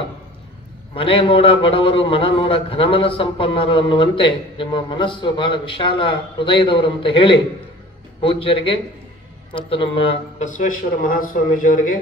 ಮನೆ ನೋಡ ಬಡವರು, ಮನ ನೋಡ ಘನಮನ ಸಂಪನ್ನರು ಅನ್ನುವಂತೆ ನಿಮ್ಮ ಮನಸ್ಸು ಬಹಳ ವಿಶಾಲ ಹೃದಯದವರು ಅಂತ ಹೇಳಿ ಪೂಜ್ಯರಿಗೆ ಮತ್ತು ನಮ್ಮ ಬಸವೇಶ್ವರ ಮಹಾಸ್ವಾಮೀಜಿಯವರಿಗೆ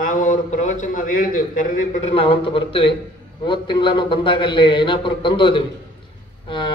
ನಾವು ಅವ್ರ ಪ್ರವಚನ ಅದು ಹೇಳಿದ್ವಿ, ಕರೀರಿ ಬಿಡ್ರಿ ನಾವಂತ ಬರ್ತೀವಿ. 30 ತಿಂಗಳನ್ನು ಬಂದಾಗ ಅಲ್ಲಿ ಐನಾಪುರಕ್ಕೆ ಬಂದೋದಿವಿ.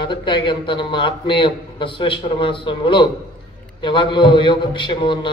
ಅದಕ್ಕಾಗಿ ಅಂತ ನಮ್ಮ ಆತ್ಮೀಯ ಬಸವೇಶ್ವರ ಮಹಾಸ್ವಾಮಿಗಳು ಯಾವಾಗಲೂ ಯೋಗಕ್ಷೇಮವನ್ನ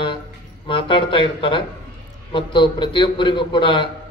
ಮಾತಾಡ್ತಾ ಇರ್ತಾರ ಮತ್ತು ಪ್ರತಿಯೊಬ್ಬರಿಗೂ ಕೂಡ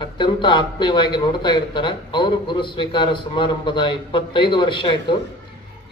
ಅತ್ಯಂತ ಆತ್ಮೀಯವಾಗಿ ನೋಡ್ತಾ ಇರ್ತಾರ. ಅವರು ಗುರು ಸ್ವೀಕಾರ ಸಮಾರಂಭದ 25 ವರ್ಷ ಆಯ್ತು.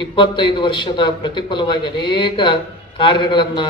25 ವರ್ಷದ ಪ್ರತಿಫಲವಾಗಿ ಅನೇಕ ಕಾರ್ಯಗಳನ್ನ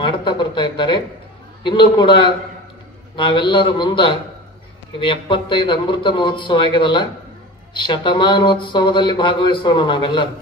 ಮಾಡ್ತಾ ಬರ್ತಾ ಇದ್ದಾರೆ. ಇನ್ನೂ ಕೂಡ ನಾವೆಲ್ಲರೂ ಮುಂದ ಇದು 75 ಅಮೃತ ಮಹೋತ್ಸವ ಆಗಿದಲ್ಲ, ಶತಮಾನೋತ್ಸವದಲ್ಲಿ ಭಾಗವಹಿಸೋಣ ನಾವೆಲ್ಲರೂ.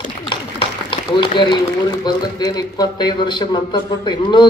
ಪೂಜ್ಯರು ಈ ಊರಿಗೆ ಬಂದದ್ದೇನು 25 ವರ್ಷದ ನಂತರ ಬಿಟ್ಟು ಇನ್ನೂ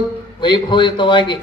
ವೈಭವಯುತವಾಗಿ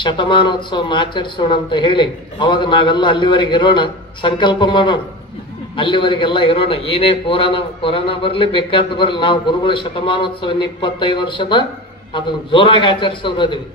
ಶತಮಾನೋತ್ಸವ ಆಚರಿಸೋಣ ಅಂತ ಹೇಳಿ ಅವಾಗ ನಾವೆಲ್ಲ ಅಲ್ಲಿವರೆಗೆ ಇರೋಣ, ಸಂಕಲ್ಪ ಮಾಡೋಣ. ಅಲ್ಲಿವರೆಗೆಲ್ಲ ಇರೋಣ. ಏನೇ ಕೊರೋನಾ ಬರಲಿ, ಬೇಕಾದ್ದು ಬರಲಿ, ನಾವು ಗುರುಗಳ ಶತಮಾನೋತ್ಸವ 25 ವರ್ಷದ ಅದನ್ನ ಜೋರಾಗಿ ಆಚರಿಸೋರದೀವಿ.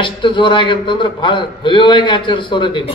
ಎಷ್ಟು ಜೋರಾಗಿ ಅಂತಂದ್ರೆ ಬಹಳ ಭವ್ಯವಾಗಿ ಆಚರಿಸೋರದೀವಿ.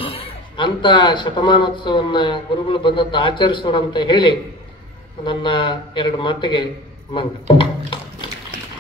ಅಂತ ಶತಮಾನೋತ್ಸವನ್ನ ಗುರುಗಳು ಬಂದದ್ದು ಆಚರಿಸೋಣ ಅಂತ ಹೇಳಿ ನನ್ನ 2 ಮಾತಿಗೆ ಮಂಗ.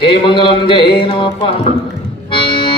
ಜೈ ಮಂಗಲಂ, ಜೈ ನಮಪ್ಪ,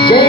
ಜೈ